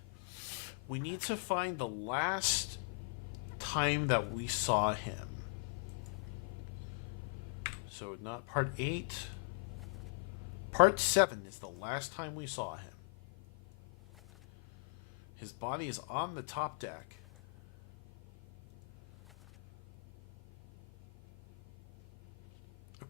We need to find the last time that we saw him. So not part 8. Part 7 is the last time we saw him. His body is on the top deck.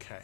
Okay.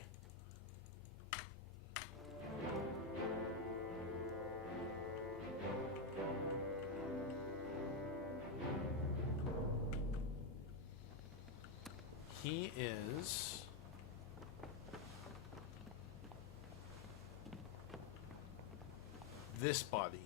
He is this body.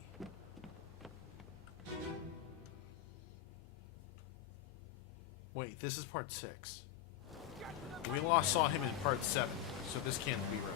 Wait, this is part 6. We last saw him in part 7, so this can't be right.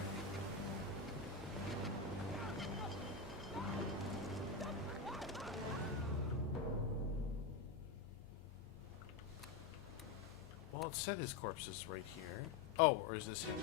Well, it said his corpse is right here. Oh, or is this him?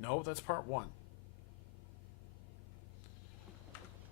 No, that's part 1.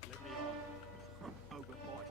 Let me on. Over my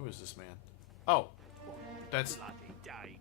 Who is this man? Oh, that's bloody Dane.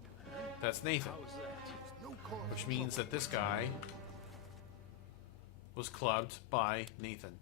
Nathan. How's that? Which means that this guy was clubbed by Nathan.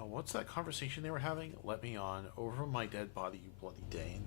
Oh, what's that conversation they were having? Let me on. Over my dead body, you bloody Dane.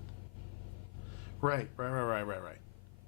Right.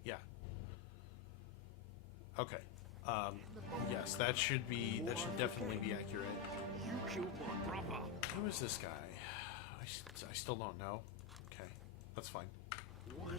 Yeah. Okay. Yes, that should definitely be accurate. You killed my brother. Who is this guy? I still don't know. Okay, that's fine. What?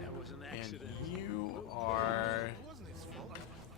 That was an And accident. you are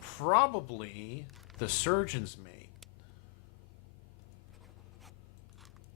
probably the surgeon's mate.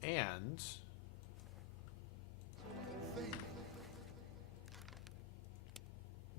And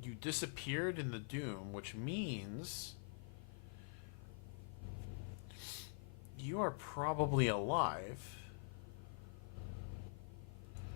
you disappeared in the Doom, which means you are probably alive.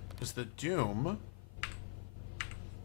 Because the Doom,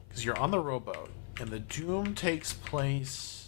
because you're on the rowboat, and the Doom takes place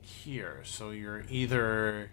here. So you're either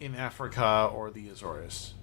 in Africa or the Azores.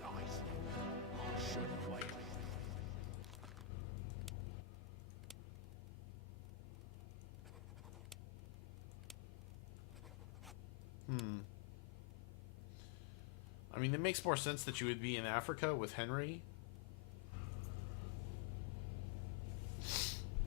Nice. I shouldn't wait. I mean, it makes more sense that you would be in Africa with Henry.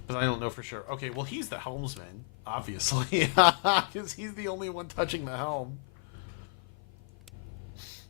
But I don't know for sure. Okay, well, he's the helmsman, obviously. Because he's the only one touching the helm.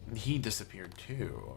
And he disappeared too.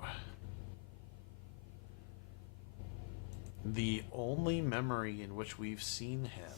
The only memory in which we've seen him.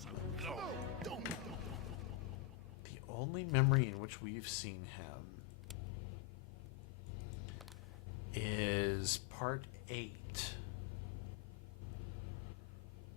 The only memory in which we've seen him is part 8.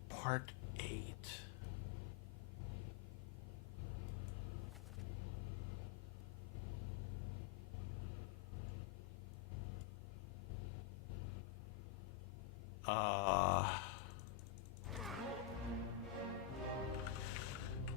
Part 8.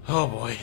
Oh boy.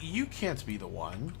You can't be the one.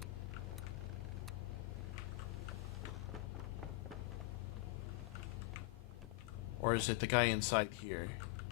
Or is it the guy inside here?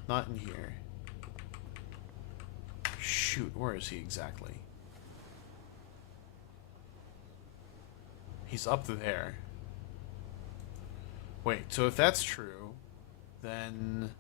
Not in here. Shoot, where is he exactly? He's up there. Wait, so if that's true, then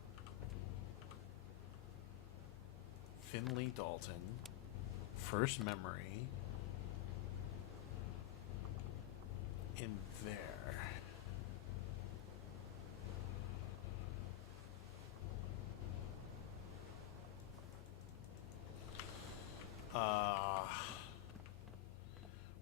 Finley Dalton, first memory, in there.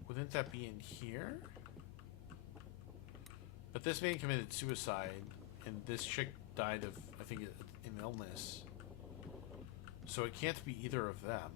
Wouldn't that be in here? But this man committed suicide, and this chick died of, I think, an illness. So it can't be either of them.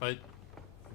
But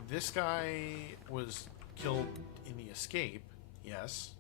this guy was killed in the escape, yes.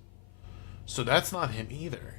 So that's not him either.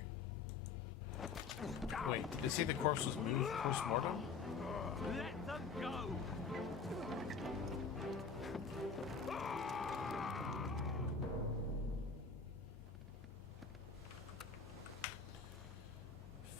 Wait, did it say the corpse was moved post-mortem? Let them go.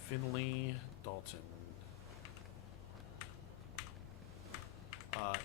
Finley Dalton.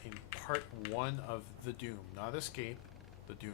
In part 1 of The Doom. Not Escape, The Doom.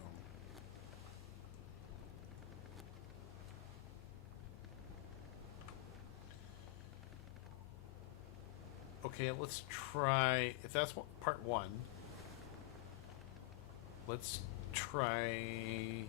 Okay, let's try... If that's part 1, let's try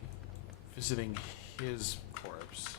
visiting his corpse.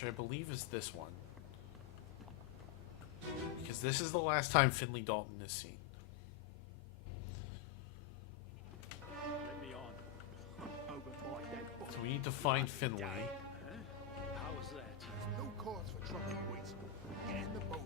which I believe is this one. Because this is the last time Finley Dalton is seen. Let me on. Over my dead body. So we need to find Finley. How was that? No cause for trouble, wait. Get in the boat.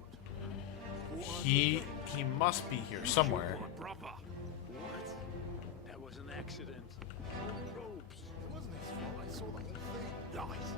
He must be here somewhere. My brother. What? That was an accident. Ropes. It wasn't his fault. I saw the whole thing. Lies.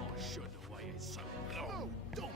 I shouldn't have waited so long. No, don't.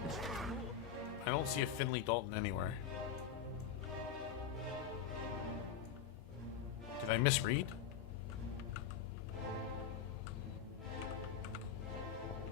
I don't see a Finley Dalton anywhere. Did I misread?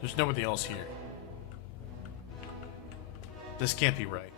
There's nobody else here. This can't be right.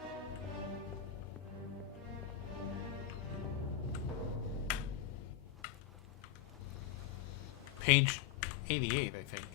Page 88, I think.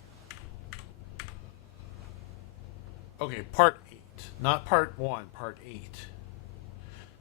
Okay, part 8. Not part 1, part 8.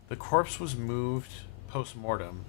The corpse was moved post-mortem.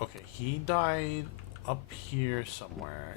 Okay, he died up here somewhere.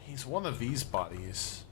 He's one of these bodies.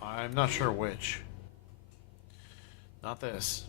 I'm not sure which. Not this.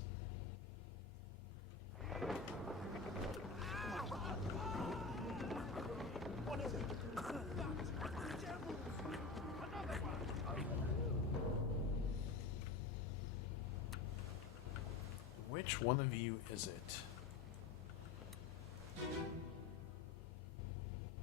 Which one of you is it?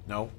No.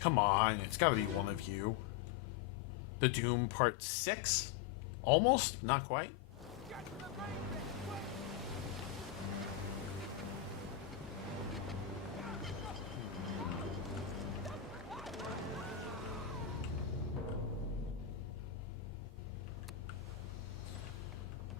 Come on, it's gotta be one of you. The Doom Part 6? Almost? Not quite?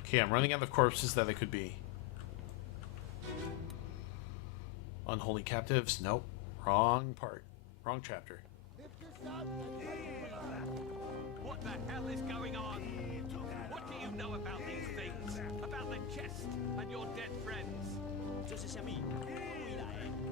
Okay, I'm running out of corpses that it could be. Unholy Captives? Nope. Wrong part. Wrong chapter. What the hell is going on? What do you know about these things? About the chest and your dead friends? 这是什么？未来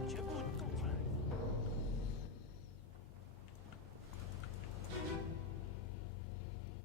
全部供出来。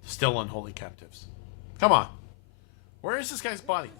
Still unholy captives. Come on. Where is this guy's body?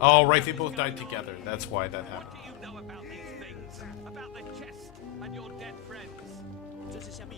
Oh, right, they both died together. That's why that happened. What do you know about these things? About the chest and your dead friends? 这是什么？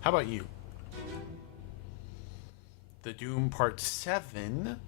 How about you? The Doom Part 7.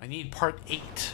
I need Part 8.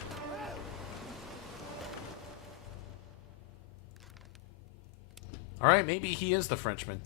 Alright, maybe he is the Frenchman.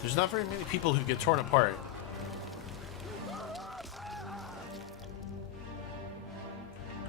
There's not very many people who get torn apart.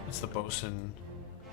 That's the bosun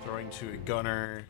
throwing to a gunner.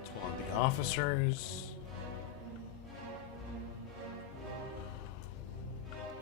It's one of the officers.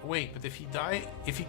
Wait, but if he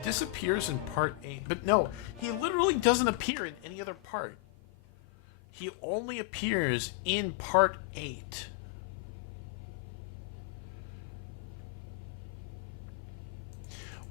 disappears in part 8, but no, he literally doesn't appear in any other part. He only appears in part 8.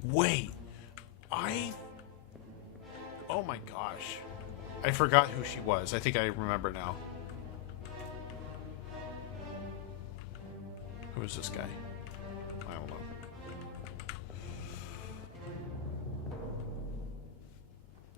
Wait, oh my gosh. I forgot who she was. I think I remember now. Who is this guy? I don't know.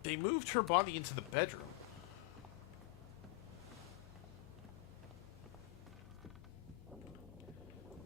They moved her body into the bedroom.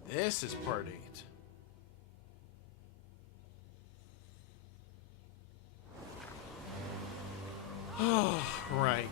This is part 8. Right.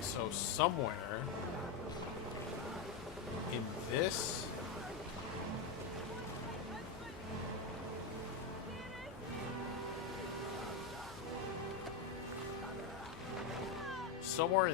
So somewhere in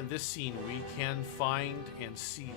this scene we can find and see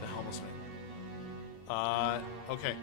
the helmsman. Okay.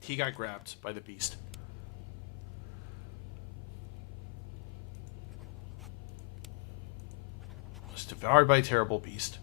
He got grabbed by the beast. Was devoured by a terrible beast.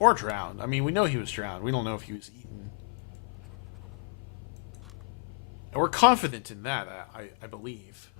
Or drowned. I mean, we know he was drowned. We don't know if he was eaten. And we're confident in that, I believe.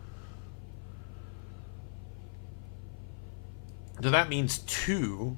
So that means two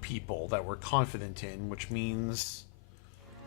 people that we're confident in, which means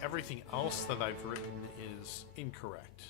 everything else that I've written is incorrect.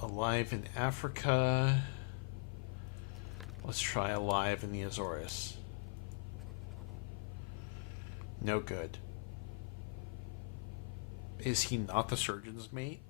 Alive in Africa. Let's try alive in the Azores. No good. Is he not the surgeon's mate?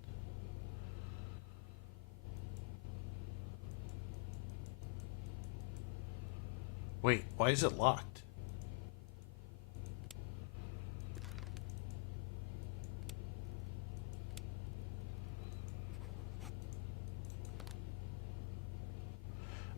Wait, why is it locked?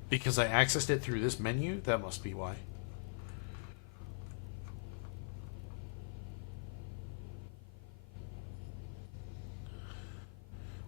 Because I accessed it through this menu? That must be why.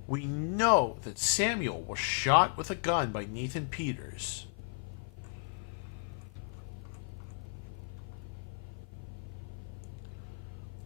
We know that Samuel was shot with a gun by Nathan Peters.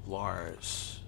Lars,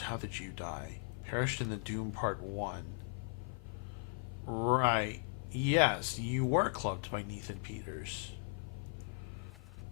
how did you die? Perished in the Doom Part 1. Right. Yes, you were clubbed by Nathan Peters.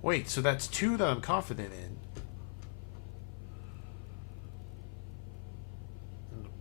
Wait, so that's two that I'm confident in.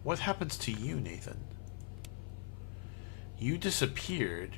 What happens to you, Nathan? You disappeared.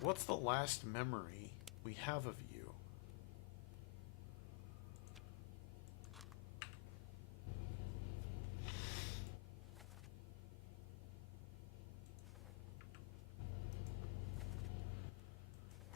What's the last memory we have of you?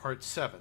Part 7.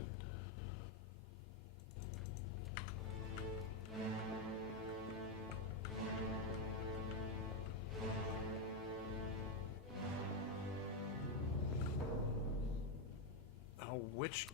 Which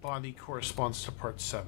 body corresponds to part 7?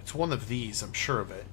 It's one of these, I'm sure of it.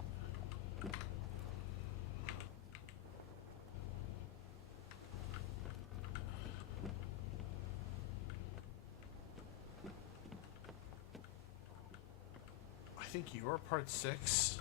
I think you're part 6.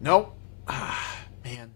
Nope. Ah, man.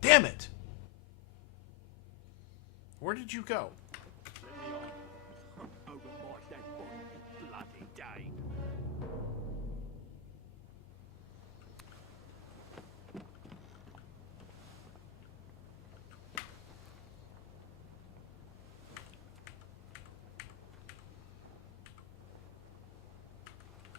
Damn it! Where did you go? Over my dead body, bloody day.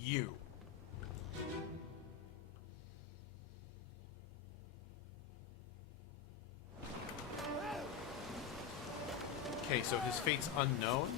You. Okay, so his fate's unknown?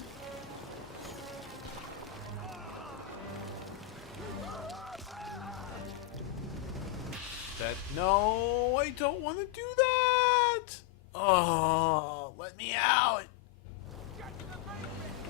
No, I don't want to do that! Oh, let me out!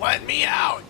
Let me out!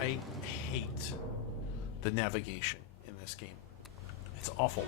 I hate the navigation in this game. It's awful.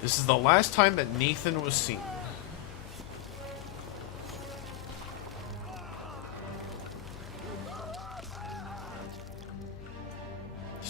This is the last time that Nathan was seen.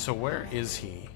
So where is he?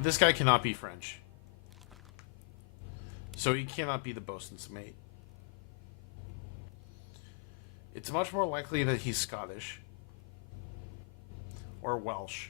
This guy cannot be French. So he cannot be the bosun's mate. It's much more likely that he's Scottish. Or Welsh.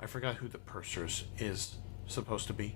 I forgot who the pursers is supposed to be.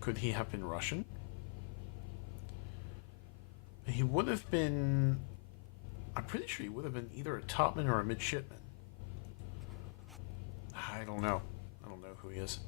Could he have been Russian? He would have been... I'm pretty sure he would have been either a topman or a midshipman. I don't know. I don't know who he is.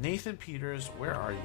Nathan Peters, where are you?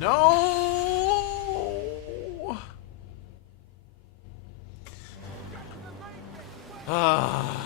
No! Ah.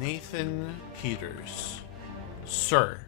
Nathan Peters. Sir,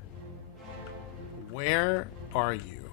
where are you?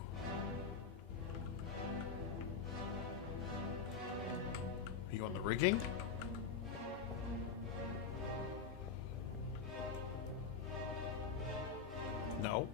Are you on the rigging? No.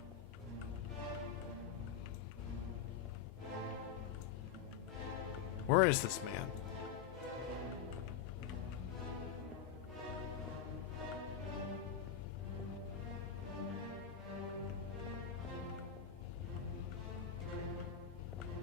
Where is this man?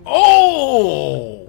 Oh!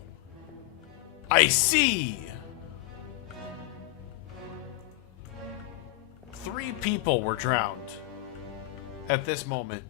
I see! 3 people were drowned at this moment.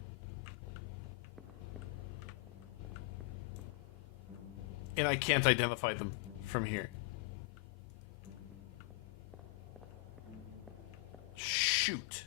And I can't identify them from here. Shoot.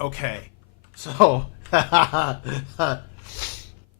Okay. So, of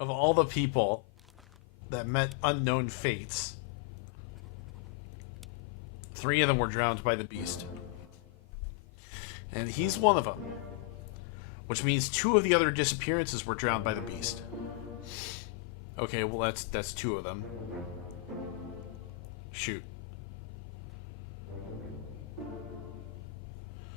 all the people that met unknown fates, 3 of them were drowned by the beast. And he's one of them. Which means 2 of the other disappearances were drowned by the beast. Okay, well that's 2 of them. Shoot.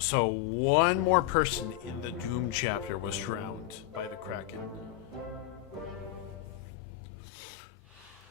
So 1 more person in the Doom chapter was drowned by the Kraken.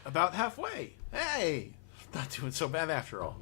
About halfway. Hey! Not doing so bad after all.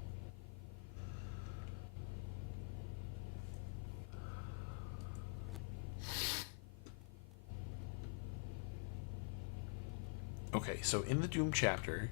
Okay, so in the Doom chapter...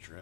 Drowned.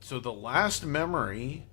So the last memory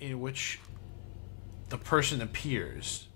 in which the person appears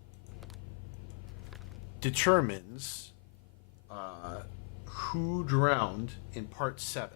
determines who drowned in part 7.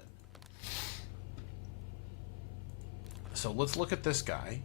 So let's look at this guy.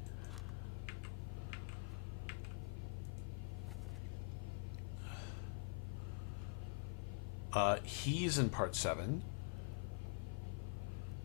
He's in part 7.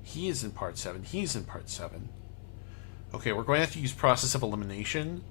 He is in part 7. He's in part 7. Okay, we're going to have to use process of elimination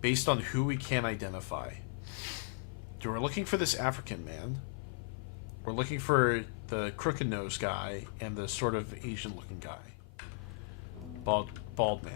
based on who we can identify. So we're looking for this African man. We're looking for the crooked nose guy and the sort of Asian looking guy. Bald man.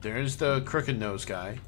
There's the crooked nose guy.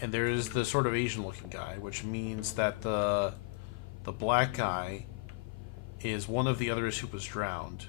And there's the sort of Asian looking guy, which means that the black guy is one of the others who was drowned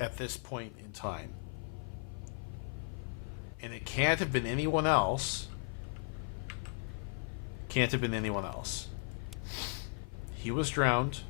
at this point in time. And it can't have been anyone else. Can't have been anyone else. He was drowned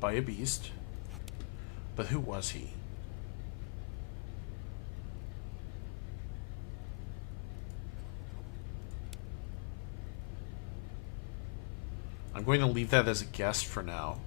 by a beast. But who was he? I'm going to leave that as a guess for now.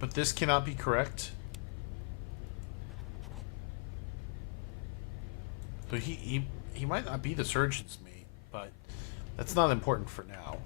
But this cannot be correct. So he might not be the surgeon's mate, but that's not important for now.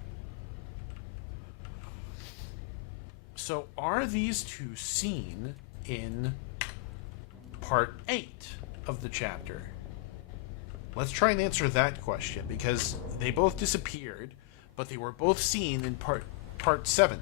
So are these two seen in part 8 of the chapter? Let's try and answer that question, because they both disappeared, but they were both seen in part 7.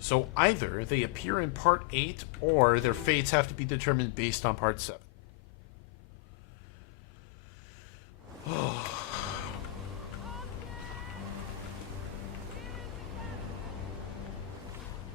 So either they appear in part 8, or their fates have to be determined based on part 7.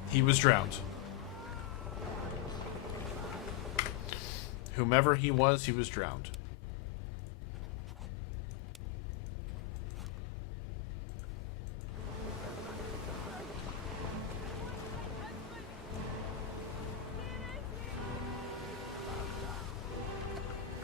He was drowned. Whomever he was drowned.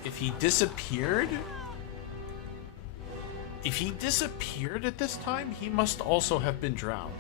If he disappeared at this time, he must also have been drowned.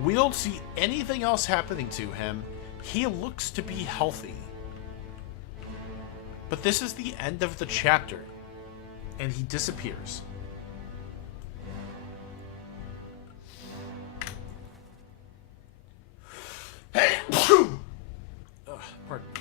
We don't see anything else happening to him. He looks to be healthy. But this is the end of the chapter, and he disappears. Pardon me.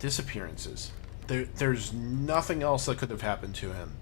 Disappearances. There's nothing else that could have happened to him.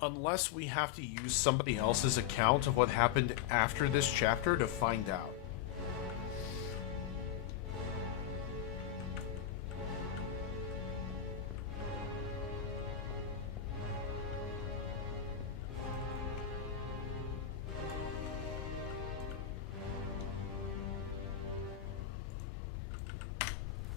Unless we have to use somebody else's account of what happened after this chapter to find out.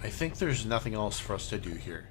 I think there's nothing else for us to do here.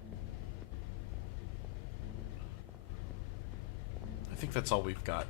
I think that's all we've got.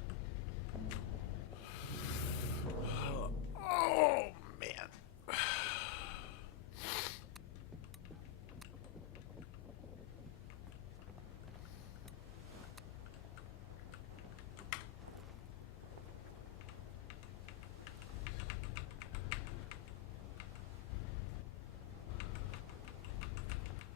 Oh, man.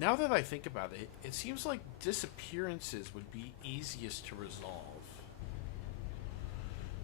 Now that I think about it, it seems like disappearances would be easiest to resolve.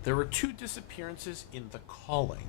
There were 2 disappearances in The Calling.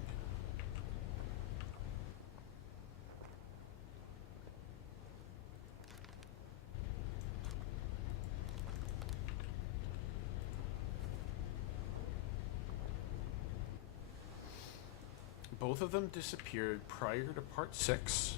Both of them disappeared prior to part 6.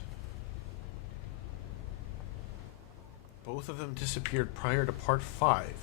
Both of them disappeared prior to part 5.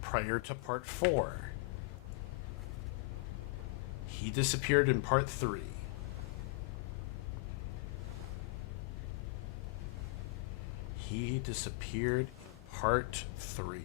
Prior to part 4. He disappeared in part 3. He disappeared in part 3.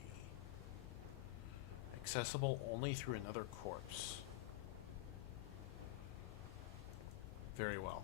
Accessible only through another corpse. Very well.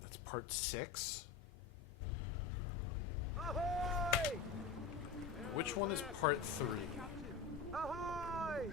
That's part 6. Ahoy! Which one is part 3? Ahoy!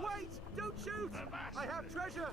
Wait! Don't shoot! I have treasure!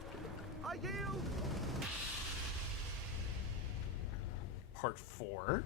I yield! Part 4.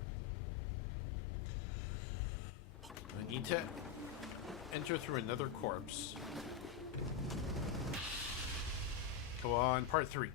I need to enter through another corpse. Come on, part 3.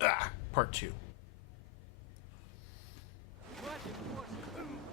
Ah, part 2.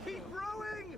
Keep rowing!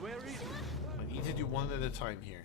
Where is it? I need to do one at a time here.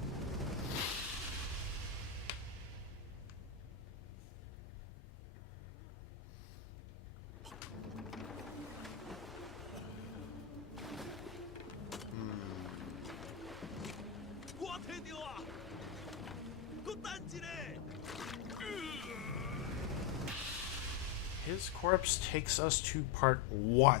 His corpse takes us to part 1.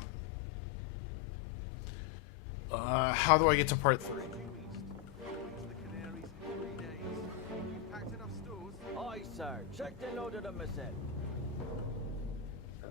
How do I get to part 3? Aye, sir. Check the load of them myself.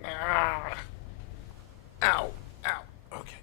Ah. Ow. Ow. Okay.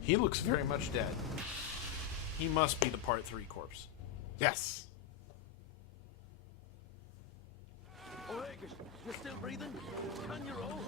He looks very much dead. He must be the part 3 corpse. Yes. O'Hagan, you still breathing? Can you roll?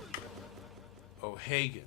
O'Hagan,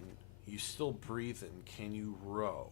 you still breathing? Can you row?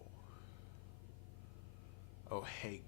O'Hagan.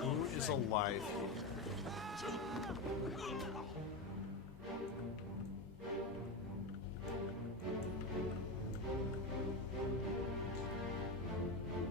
Who is alive here?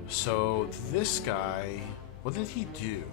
So this guy, what did he do?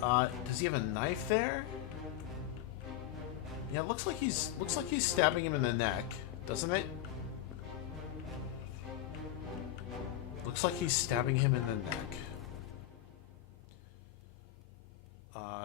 Does he have a knife there? Yeah, it looks like he's stabbing him in the neck, doesn't it? Looks like he's stabbing him in the neck.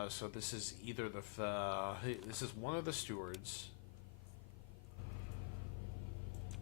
So this is either this is one of the stewards.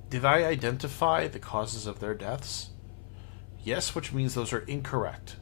Did I identify the causes of their deaths? Yes, which means those are incorrect.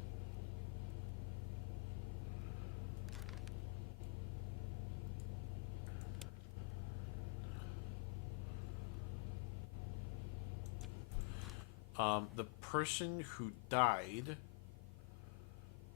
The person who died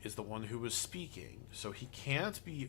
is the one who was speaking, so he can't be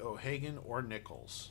O'Hagan or Nichols.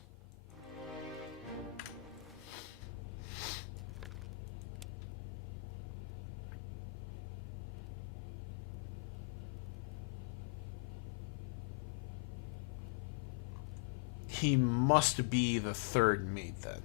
He must be the third mate then.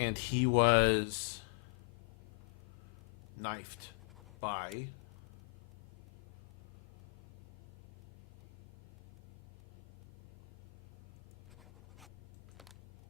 And he was knifed by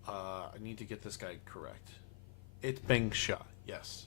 I need to get this guy correct. It's Beng Sha, yes.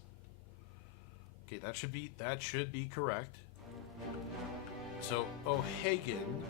Okay, that should be correct. So O'Hagan,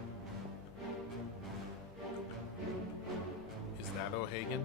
is that O'Hagan?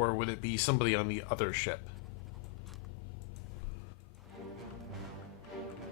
Or would it be somebody on the other ship?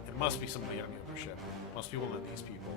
It must be somebody on the other ship. Must be one of these people.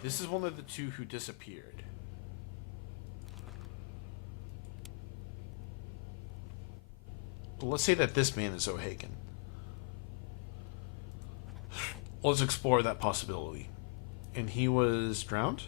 This is one of the two who disappeared. But let's say that this man is O'Hagan. Let's explore that possibility. And he was drowned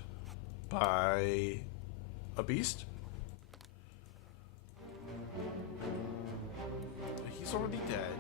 by a beast? He's already dead.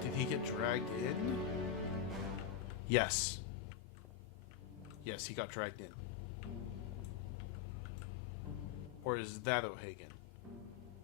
Did he get dragged in? Yes. Yes, he got dragged in. Or is that O'Hagan?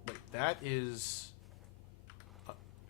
Wait, that is...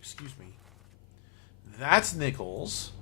excuse me. That's Nichols.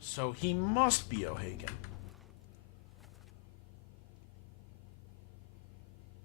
So he must be O'Hagan.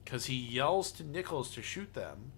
Because he yells to Nichols to shoot them.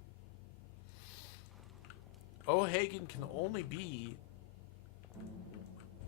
O'Hagan can only be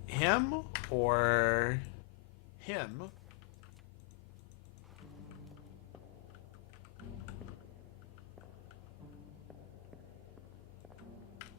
him or him.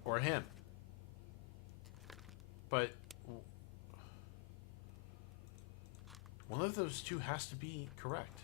Or him. But one of those two has to be correct.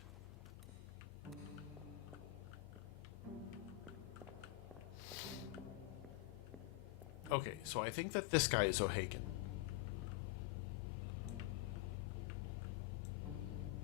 Okay, so I think that this guy is O'Hagan.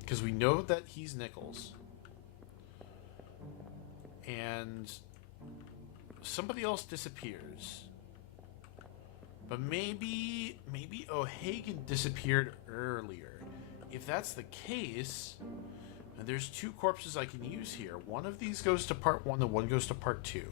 Because we know that he's Nichols. And somebody else disappears. But maybe O'Hagan disappeared earlier. If that's the case, and there's two corpses I can use here. One of these goes to part 1 and one goes to part 2.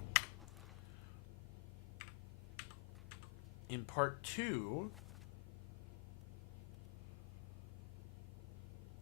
In part 2,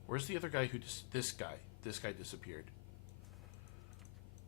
where's the other guy who this guy disappeared?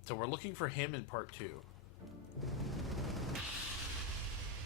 So we're looking for him in part 2.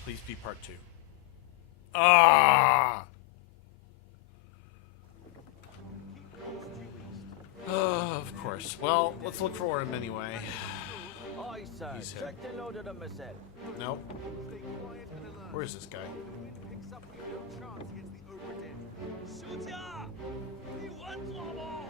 Please be part 2. Ah! Of course. Well, let's look for him anyway. Aye, sir. He's hit. Check the load of them myself. Nope. Where is this guy? Picks up with no chance against the Obra Dinn. Shooter! He wants trouble!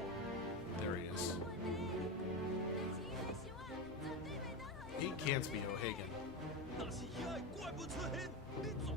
There he is. He can't be O'Hagan. 那是一爱怪不出hin，你走。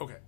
Okay.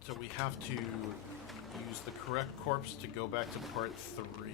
So we have to use the correct corpse to go back to part 3.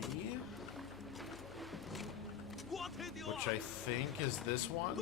Which I think is this one.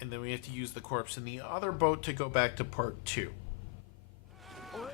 And then we have to use the corpse in the other boat to go back to part 2. O'Hagan,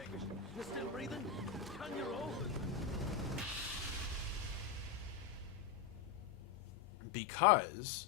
you still breathing? Can you roll? Because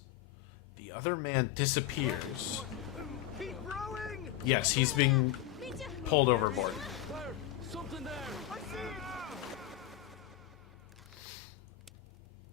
the other man disappears. Keep rowing! Yes, he's being pulled overboard. There, something there. I see it!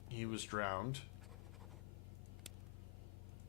He was drowned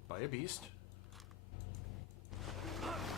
by a beast.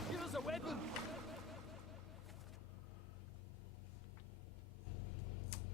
Give us a weapon.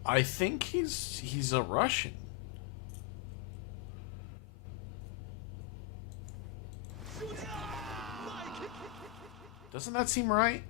I think he's a Russian. Doesn't that seem right?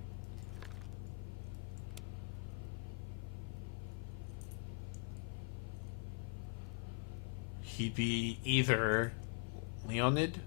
He'd be either Leonid,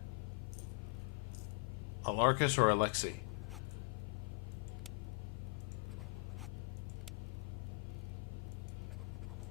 Alarcus, or Alexei.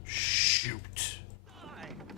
Shoot.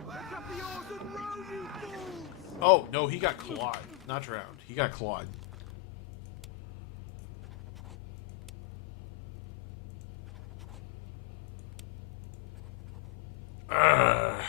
Back up the oars and row, you fools! Oh, no, he got clawed. Not drowned. He got clawed. Ugh.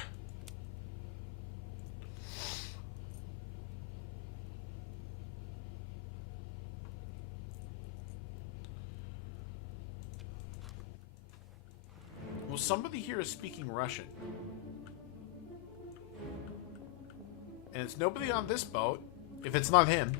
Well, somebody here is speaking Russian. And it's nobody on this boat, if it's not him.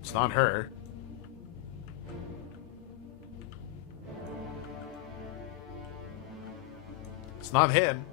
It's not her. It's not him.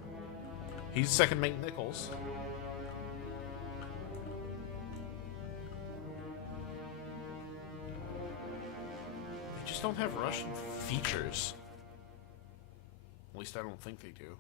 He's second mate Nichols. They just don't have Russian features. At least I don't think they do.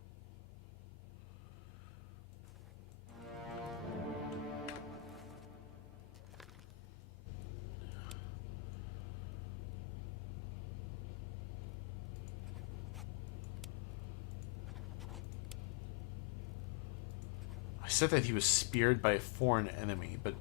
I said that he was speared by a foreign enemy, but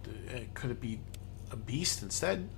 could it be a beast instead?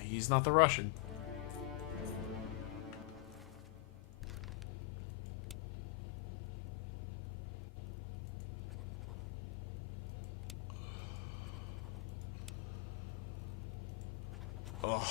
He's not the Russian. Ugh.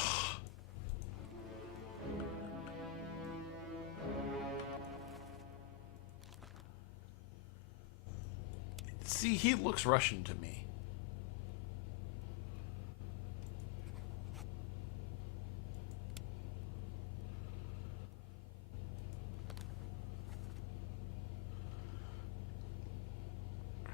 See, he looks Russian to me.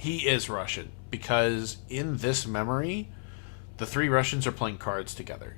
He is Russian, because in this memory, the three Russians are playing cards together.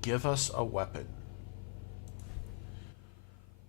Give us a weapon.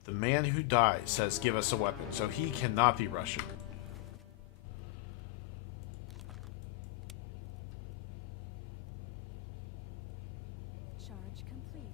The man who dies says, give us a weapon, so he cannot be Russian. Charge complete.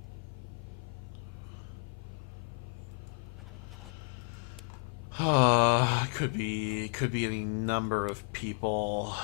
Could be any number of people.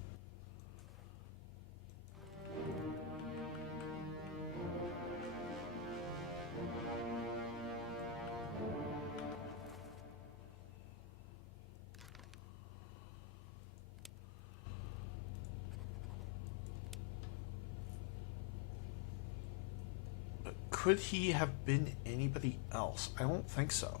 Could he have been anybody else? I don't think so.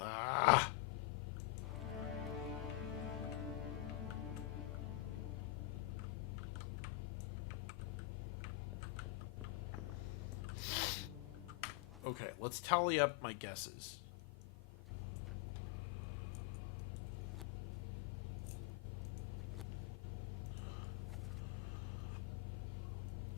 Ah. Okay, let's tally up my guesses.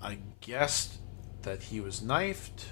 I guessed that he was knifed.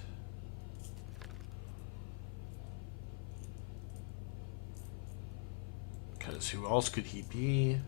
Because who else could he be?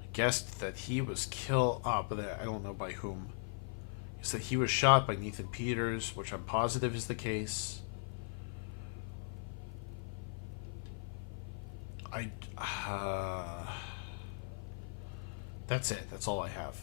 I guessed that he was killed. But I don't know by whom. I guess that he was shot by Nathan Peters, which I'm positive is the case. That's it. That's all I have.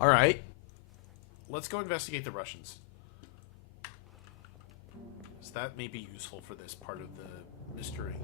All right. Let's go investigate the Russians. So that may be useful for this part of the mystery.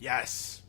Yes.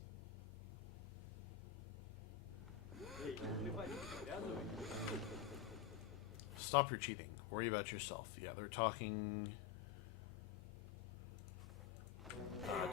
Stop your cheating. Worry about yourself. Yeah, they're talking.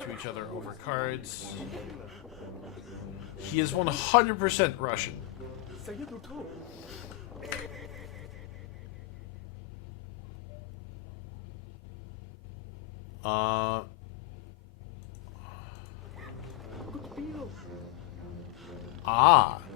to each other over cards. He is 100% Russian.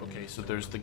Okay, so there's the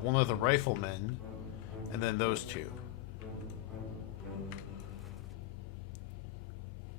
one of the riflemen, and then those two.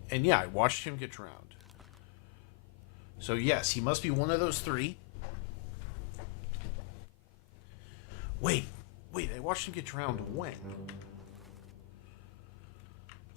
And yeah, I watched him get drowned. So yes, he must be one of those three. Wait, I watched him get drowned when?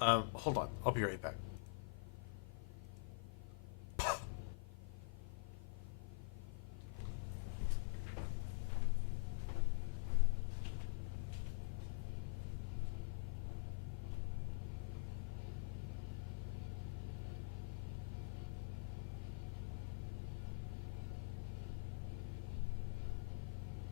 Hold on, I'll be right back.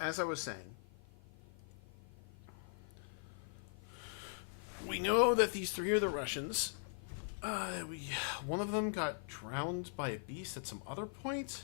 As I was saying, we know that these three are the Russians. One of them got drowned by a beast at some other point.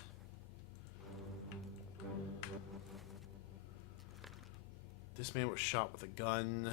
This man was shot with a gun.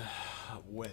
When?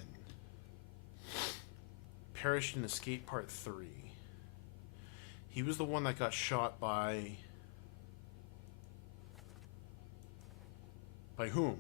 Perished in Escape Part 3. He was the one that got shot by... By whom?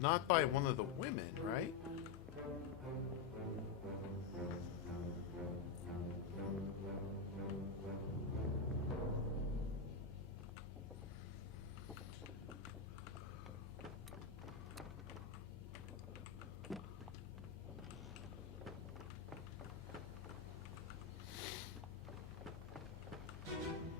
Not by one of the women, right?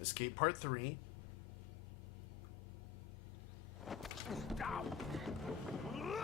Escape Part 3.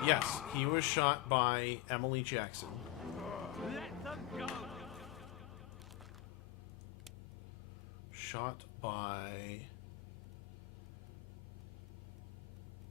Yes, he was shot by Emily Jackson. Let them go. Shot by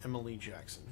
Emily Jackson.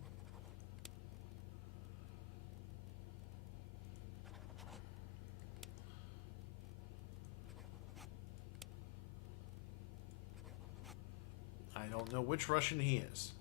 I don't know which Russian he is.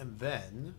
And then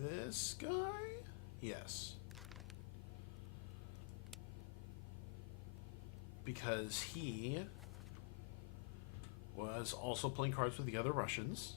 this guy? Yes. Because he was also playing cards with the other Russians.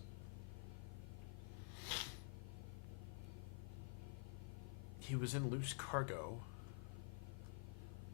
He was in Loose Cargo.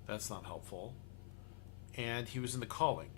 That's not helpful. And he was in The Calling.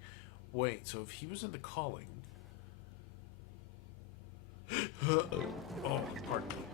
Wait, so if he was in The Calling... oh, pardon me.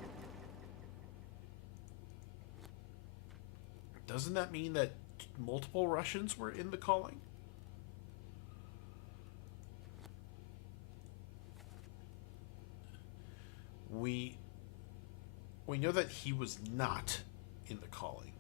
Doesn't that mean that multiple Russians were in The Calling? We know that he was not in The Calling.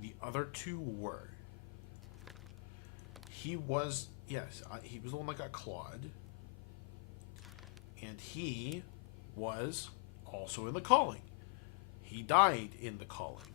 The other two were. He was Yes, he was the one that got clawed. And he was also in the calling. He died in the calling.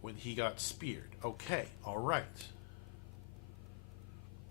When he got speared. Okay, alright.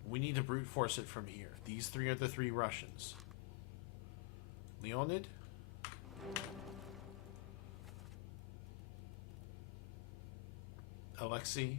We need to brute force it from here. These three are the three Russians. Leonid? Alexei?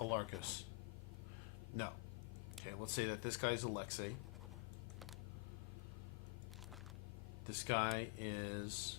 Alarkus? No. Okay, let's say that this guy's Alexei. This guy is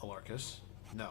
Alarkus. No.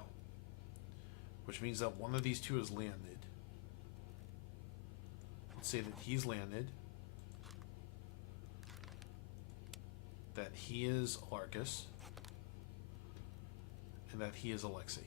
Which means that one of these two has landed. Let's say that he's landed. That he is Alarkus. And that he is Alexei.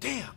Damn!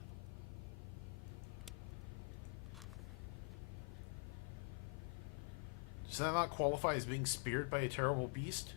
Does that not qualify as being speared by a terrible beast?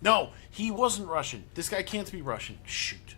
No! He wasn't Russian. This guy can't be Russian. Shoot.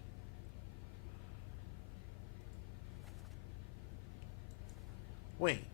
Wait.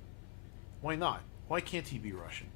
Why not? Why can't he be Russian?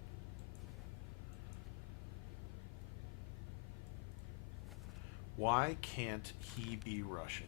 Why can't he be Russian?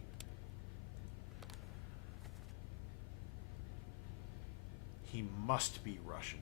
He must be Russian.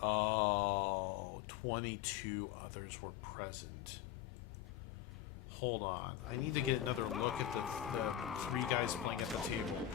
Oh, 22 others were present. Hold on. I need to get another look at the three guys playing at the table.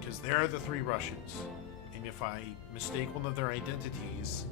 Because they're the three Russians. And if I mistake one of their identities,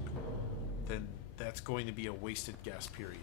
then that's going to be a wasted gas period.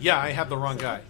Yeah, I had the wrong guy.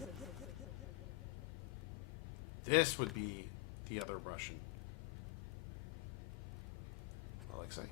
This would be the other Russian. Alexei.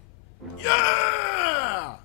Yeah!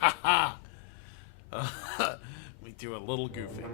Haha! We do a little goofy.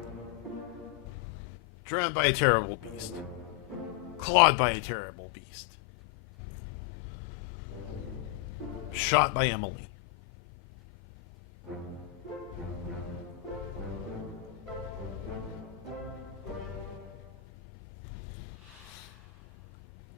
Drowned by a terrible beast. Clawed by a terrible beast. Shot by Emily.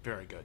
Very good.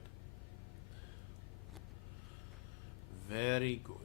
Very good.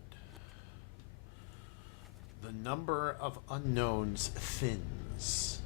The number of unknowns thins.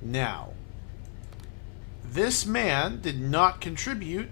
Now, this man did not contribute.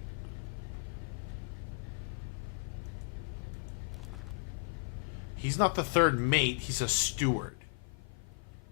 He's not the third mate, he's a steward.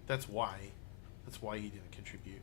That's why. That's why he didn't contribute.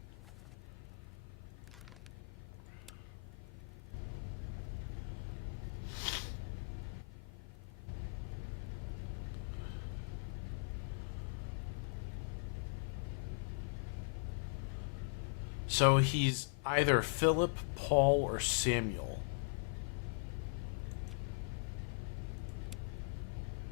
So he's either Philip, Paul, or Samuel.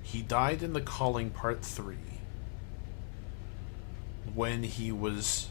He died in the Calling Part 3 when he was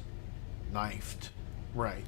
knifed. Right.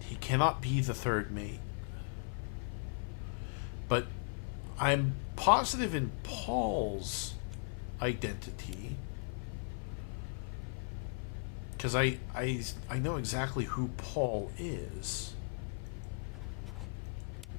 He cannot be the third mate. But I'm positive in Paul's identity. Because I know exactly who Paul is.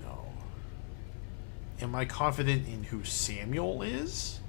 No. Am I confident in who Samuel is?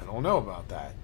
I don't know about that.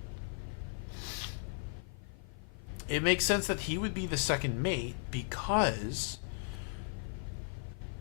It makes sense that he would be the second mate because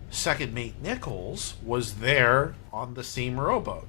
second mate Nichols was there on the same rowboat.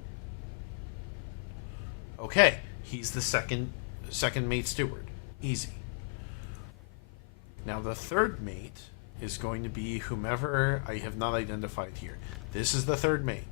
Okay, he's the second second mate steward. Easy. Now the third mate is going to be whomever I have not identified here. This is the third mate.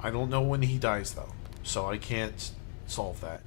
I don't know when he dies though, so I can't solve that.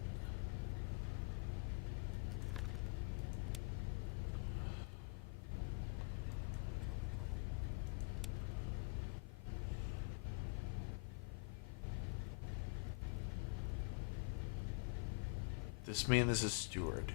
This man is a steward.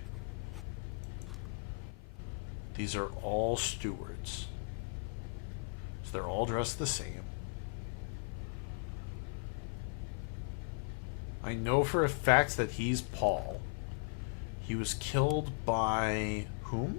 These are all stewards. So they're all dressed the same. I know for a fact that he's Paul. He was killed by whom?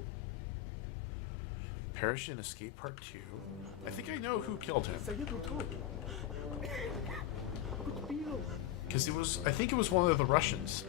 Perished in Escape Part 2. I think I know who killed him. Because I think it was one of the Russians.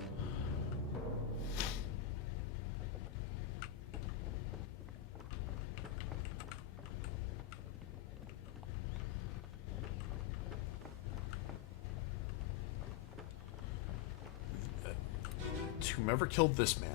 Whomever killed this man.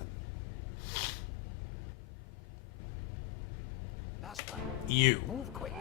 You. Move quick.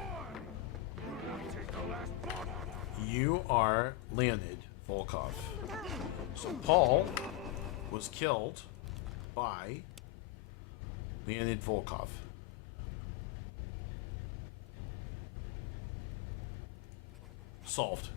You are Leonid Volkov. So Paul was killed by Leonid Volkov. Solved.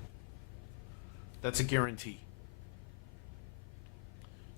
That's a guarantee.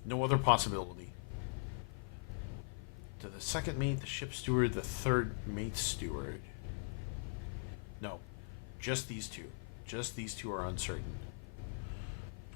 No other possibility. To the second mate, the ship steward, the third mate steward. No. Just these two. Just these two are uncertain.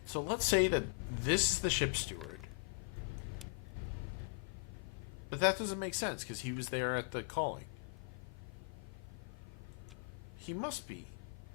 So let's say that this is the ship steward. But that doesn't make sense because he was there at the calling. He must be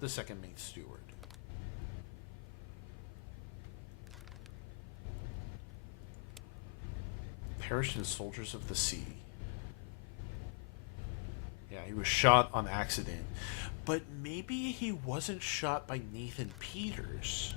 the second mate steward. Perished in Soldiers of the Sea. Yeah, he was shot on accident. But maybe he wasn't shot by Nathan Peters.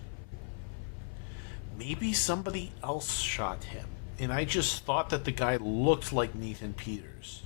Maybe somebody else shot him. And I just thought that the guy looked like Nathan Peters.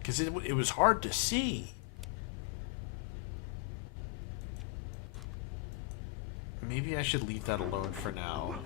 Because it was hard to see. Maybe I should leave that alone for now.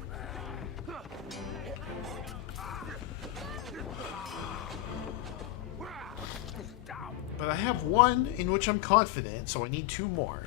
But I have one in which I'm confident, so I need two more.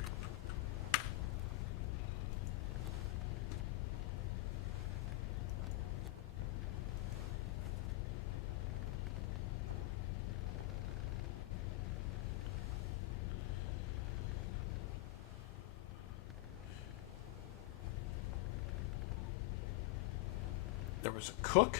There was a cook.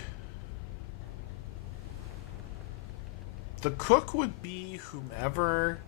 The cook would be whomever.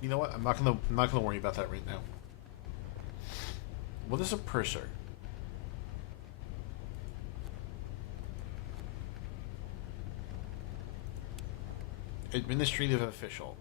You know what? I'm not gonna worry about that right now. What is a purser? Administrative official.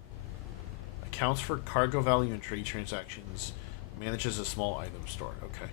Accounts for cargo value and trade transactions. Manages a small item store. Okay.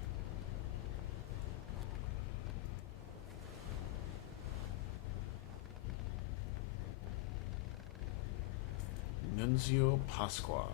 Nunzio Pasqua.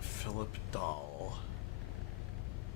Philip Dahl.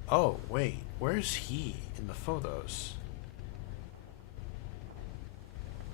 Oh, wait. Where's he in the photos?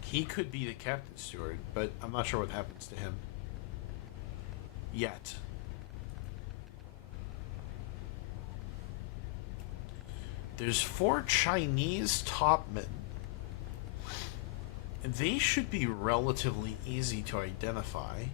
He could be the captain steward, but I'm not sure what happens to him. Yet. There's 4 Chinese topmen. They should be relatively easy to identify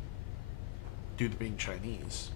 due to being Chinese.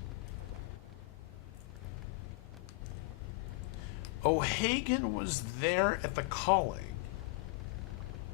O'Hagan was there at the calling.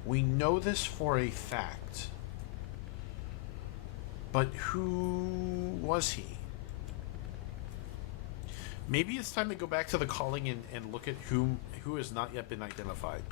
We know this for a fact. But who was he? Maybe it's time to go back to the calling and look at who has not yet been identified.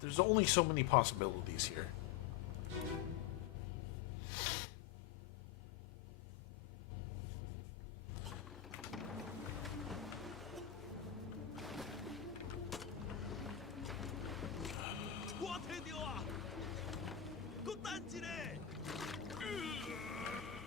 There's only so many possibilities here.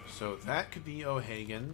So that could be O'Hagan.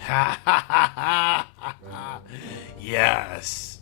Ha ha ha ha ha! Yes.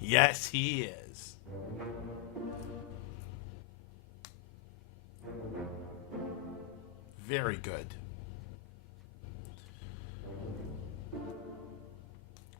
Yes, he is. Very good.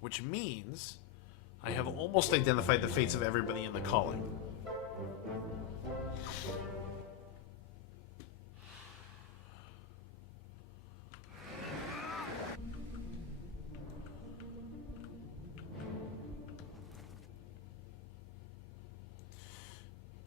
Which means I have almost identified the fates of everybody in the calling.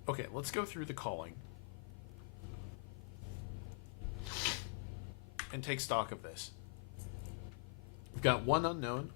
Okay, let's go through the calling and take stock of this. We've got one unknown.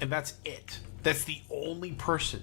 And that's it. That's the only person.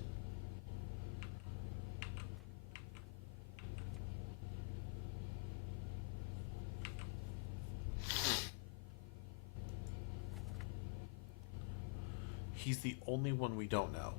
He's the only one we don't know.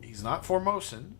He's not Formosan.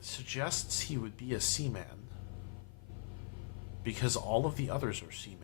Suggests he would be a seaman. Because all of the others are seamen.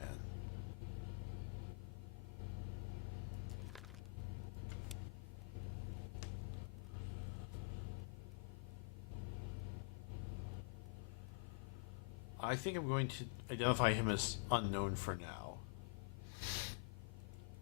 I think I'm going to identify him as unknown for now.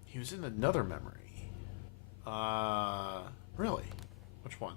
He was in another memory. Really? Which one?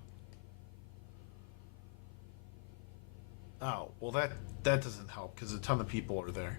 Oh, well that doesn't help because a ton of people are there.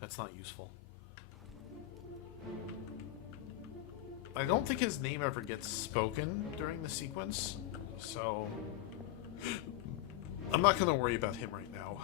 That's not useful. I don't think his name ever gets spoken during the sequence, so I'm not going to worry about him right now.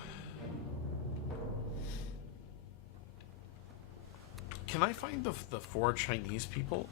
Can I find the 4 Chinese people?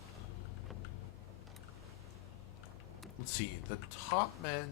Let's see. The top men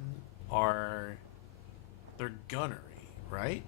are... They're gunnery, right?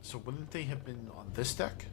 So wouldn't they have been on this deck?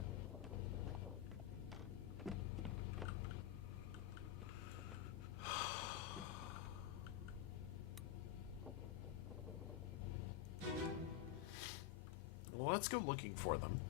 Well, let's go looking for them.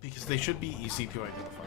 Because they should be easy to identify.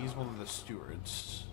He's one of the stewards.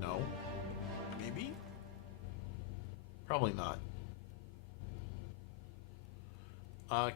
No? Maybe? Probably not.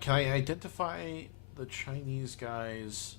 Can I identify the Chinese guys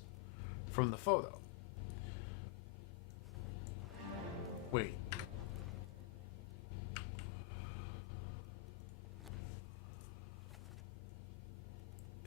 from the photo? Wait.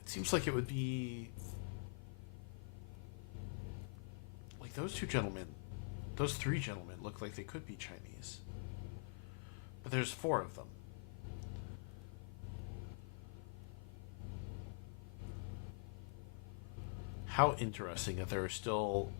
Seems like it would be like those 2 gentlemen, those 3 gentlemen look like they could be Chinese, but there's 4 of them. How interesting that there are still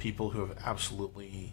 people who have absolutely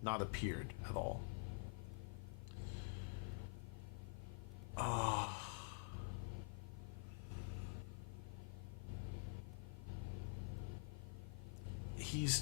not appeared at all. Ah.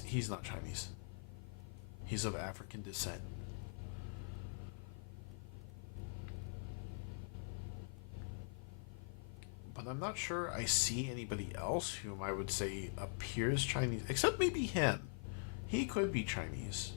He's not Chinese. He's of African descent. But I'm not sure I see anybody else whom I would say appears Chinese, except maybe him. He could be Chinese.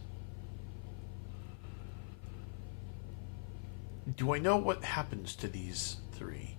Do I know what happens to these 3?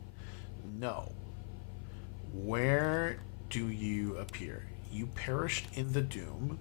No. Where do you appear? You perished in the Doom.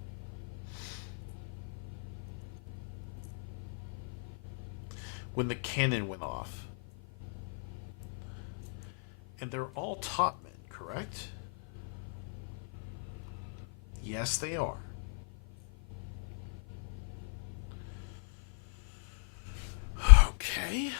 When the cannon went off. And they're all top men, correct? Yes, they are. Okay.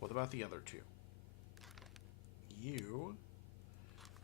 What about the other two? You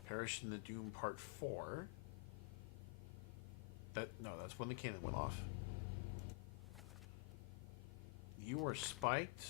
perished in the Doom Part 4. That's when the cannon went off. You were spiked.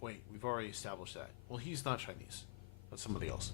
Wait, we've already established that. Well, he's not Chinese. That's somebody else.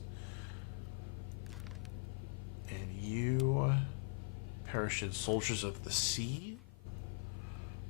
And you perished in Soldiers of the Sea.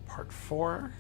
Part 4.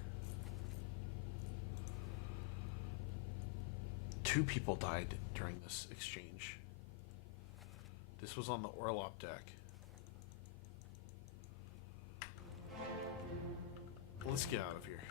2 people died during this exchange. This was on the Orlop deck. Let's get out of here.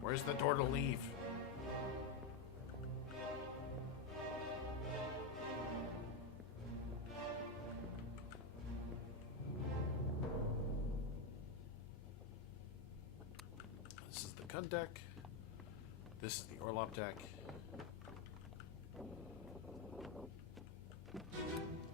Where's the door to leave? This is the gun deck. This is the Orlop deck.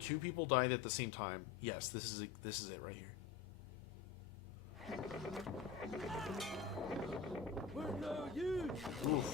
2 people died at the same time. Yes, this is it right here. Where are you? Oof.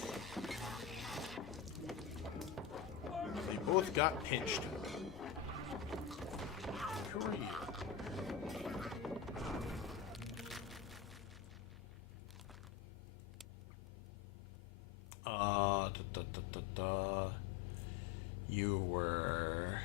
They both got pinched. Who are you? You were...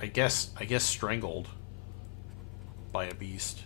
I guess strangled by a beast.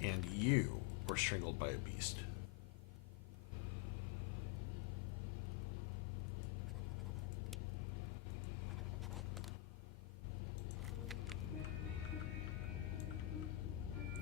And you were strangled by a beast.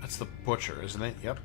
That's the butcher, isn't it? Yep.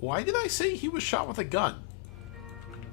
Why did I say he was shot with a gun?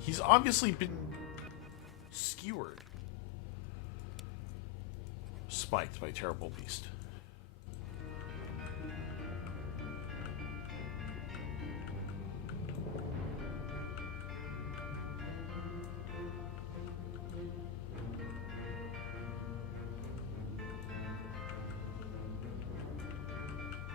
He's obviously been skewered. Spiked by a terrible beast.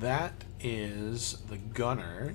That is the gunner.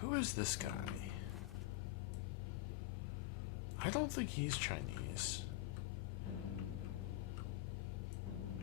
Who is this guy? I don't think he's Chinese.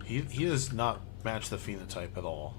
He does not match the phenotype at all.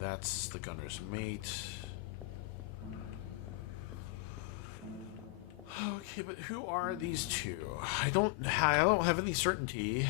That's the gunner's mate. Okay, but who are these two? I don't have any certainty.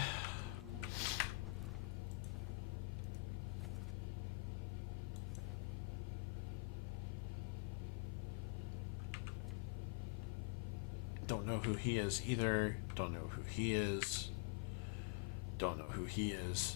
Don't know who he is either. Don't know who he is. Don't know who he is.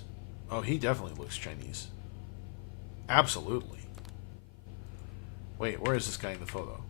Oh, he definitely looks Chinese. Absolutely. Wait, where is this guy in the photo?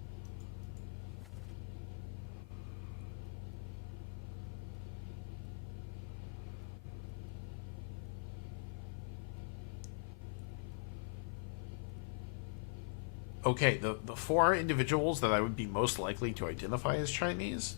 Okay, the 4 individuals that I would be most likely to identify as Chinese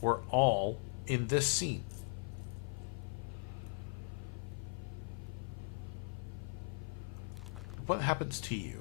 were all in this scene. What happens to you?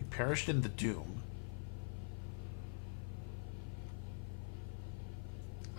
You perished in the Doom.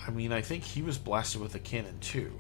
I mean, I think he was blasted with a cannon too.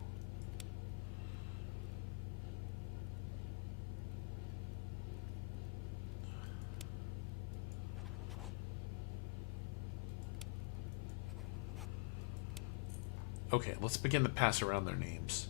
Okay, let's begin to pass around their names.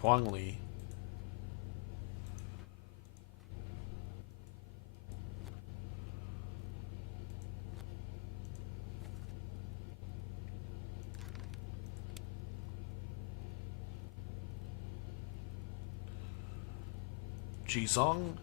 Huang Li. Jizong.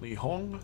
Li Hong.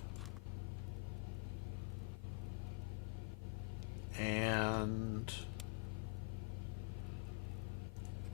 And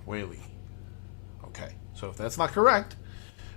Wei Li. Okay, so if that's not correct,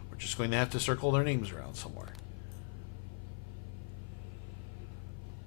we're just going to have to circle their names around somewhere.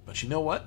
But you know what?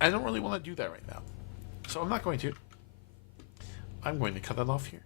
I don't really want to do that right now. So I'm not going to. I'm going to cut it off here.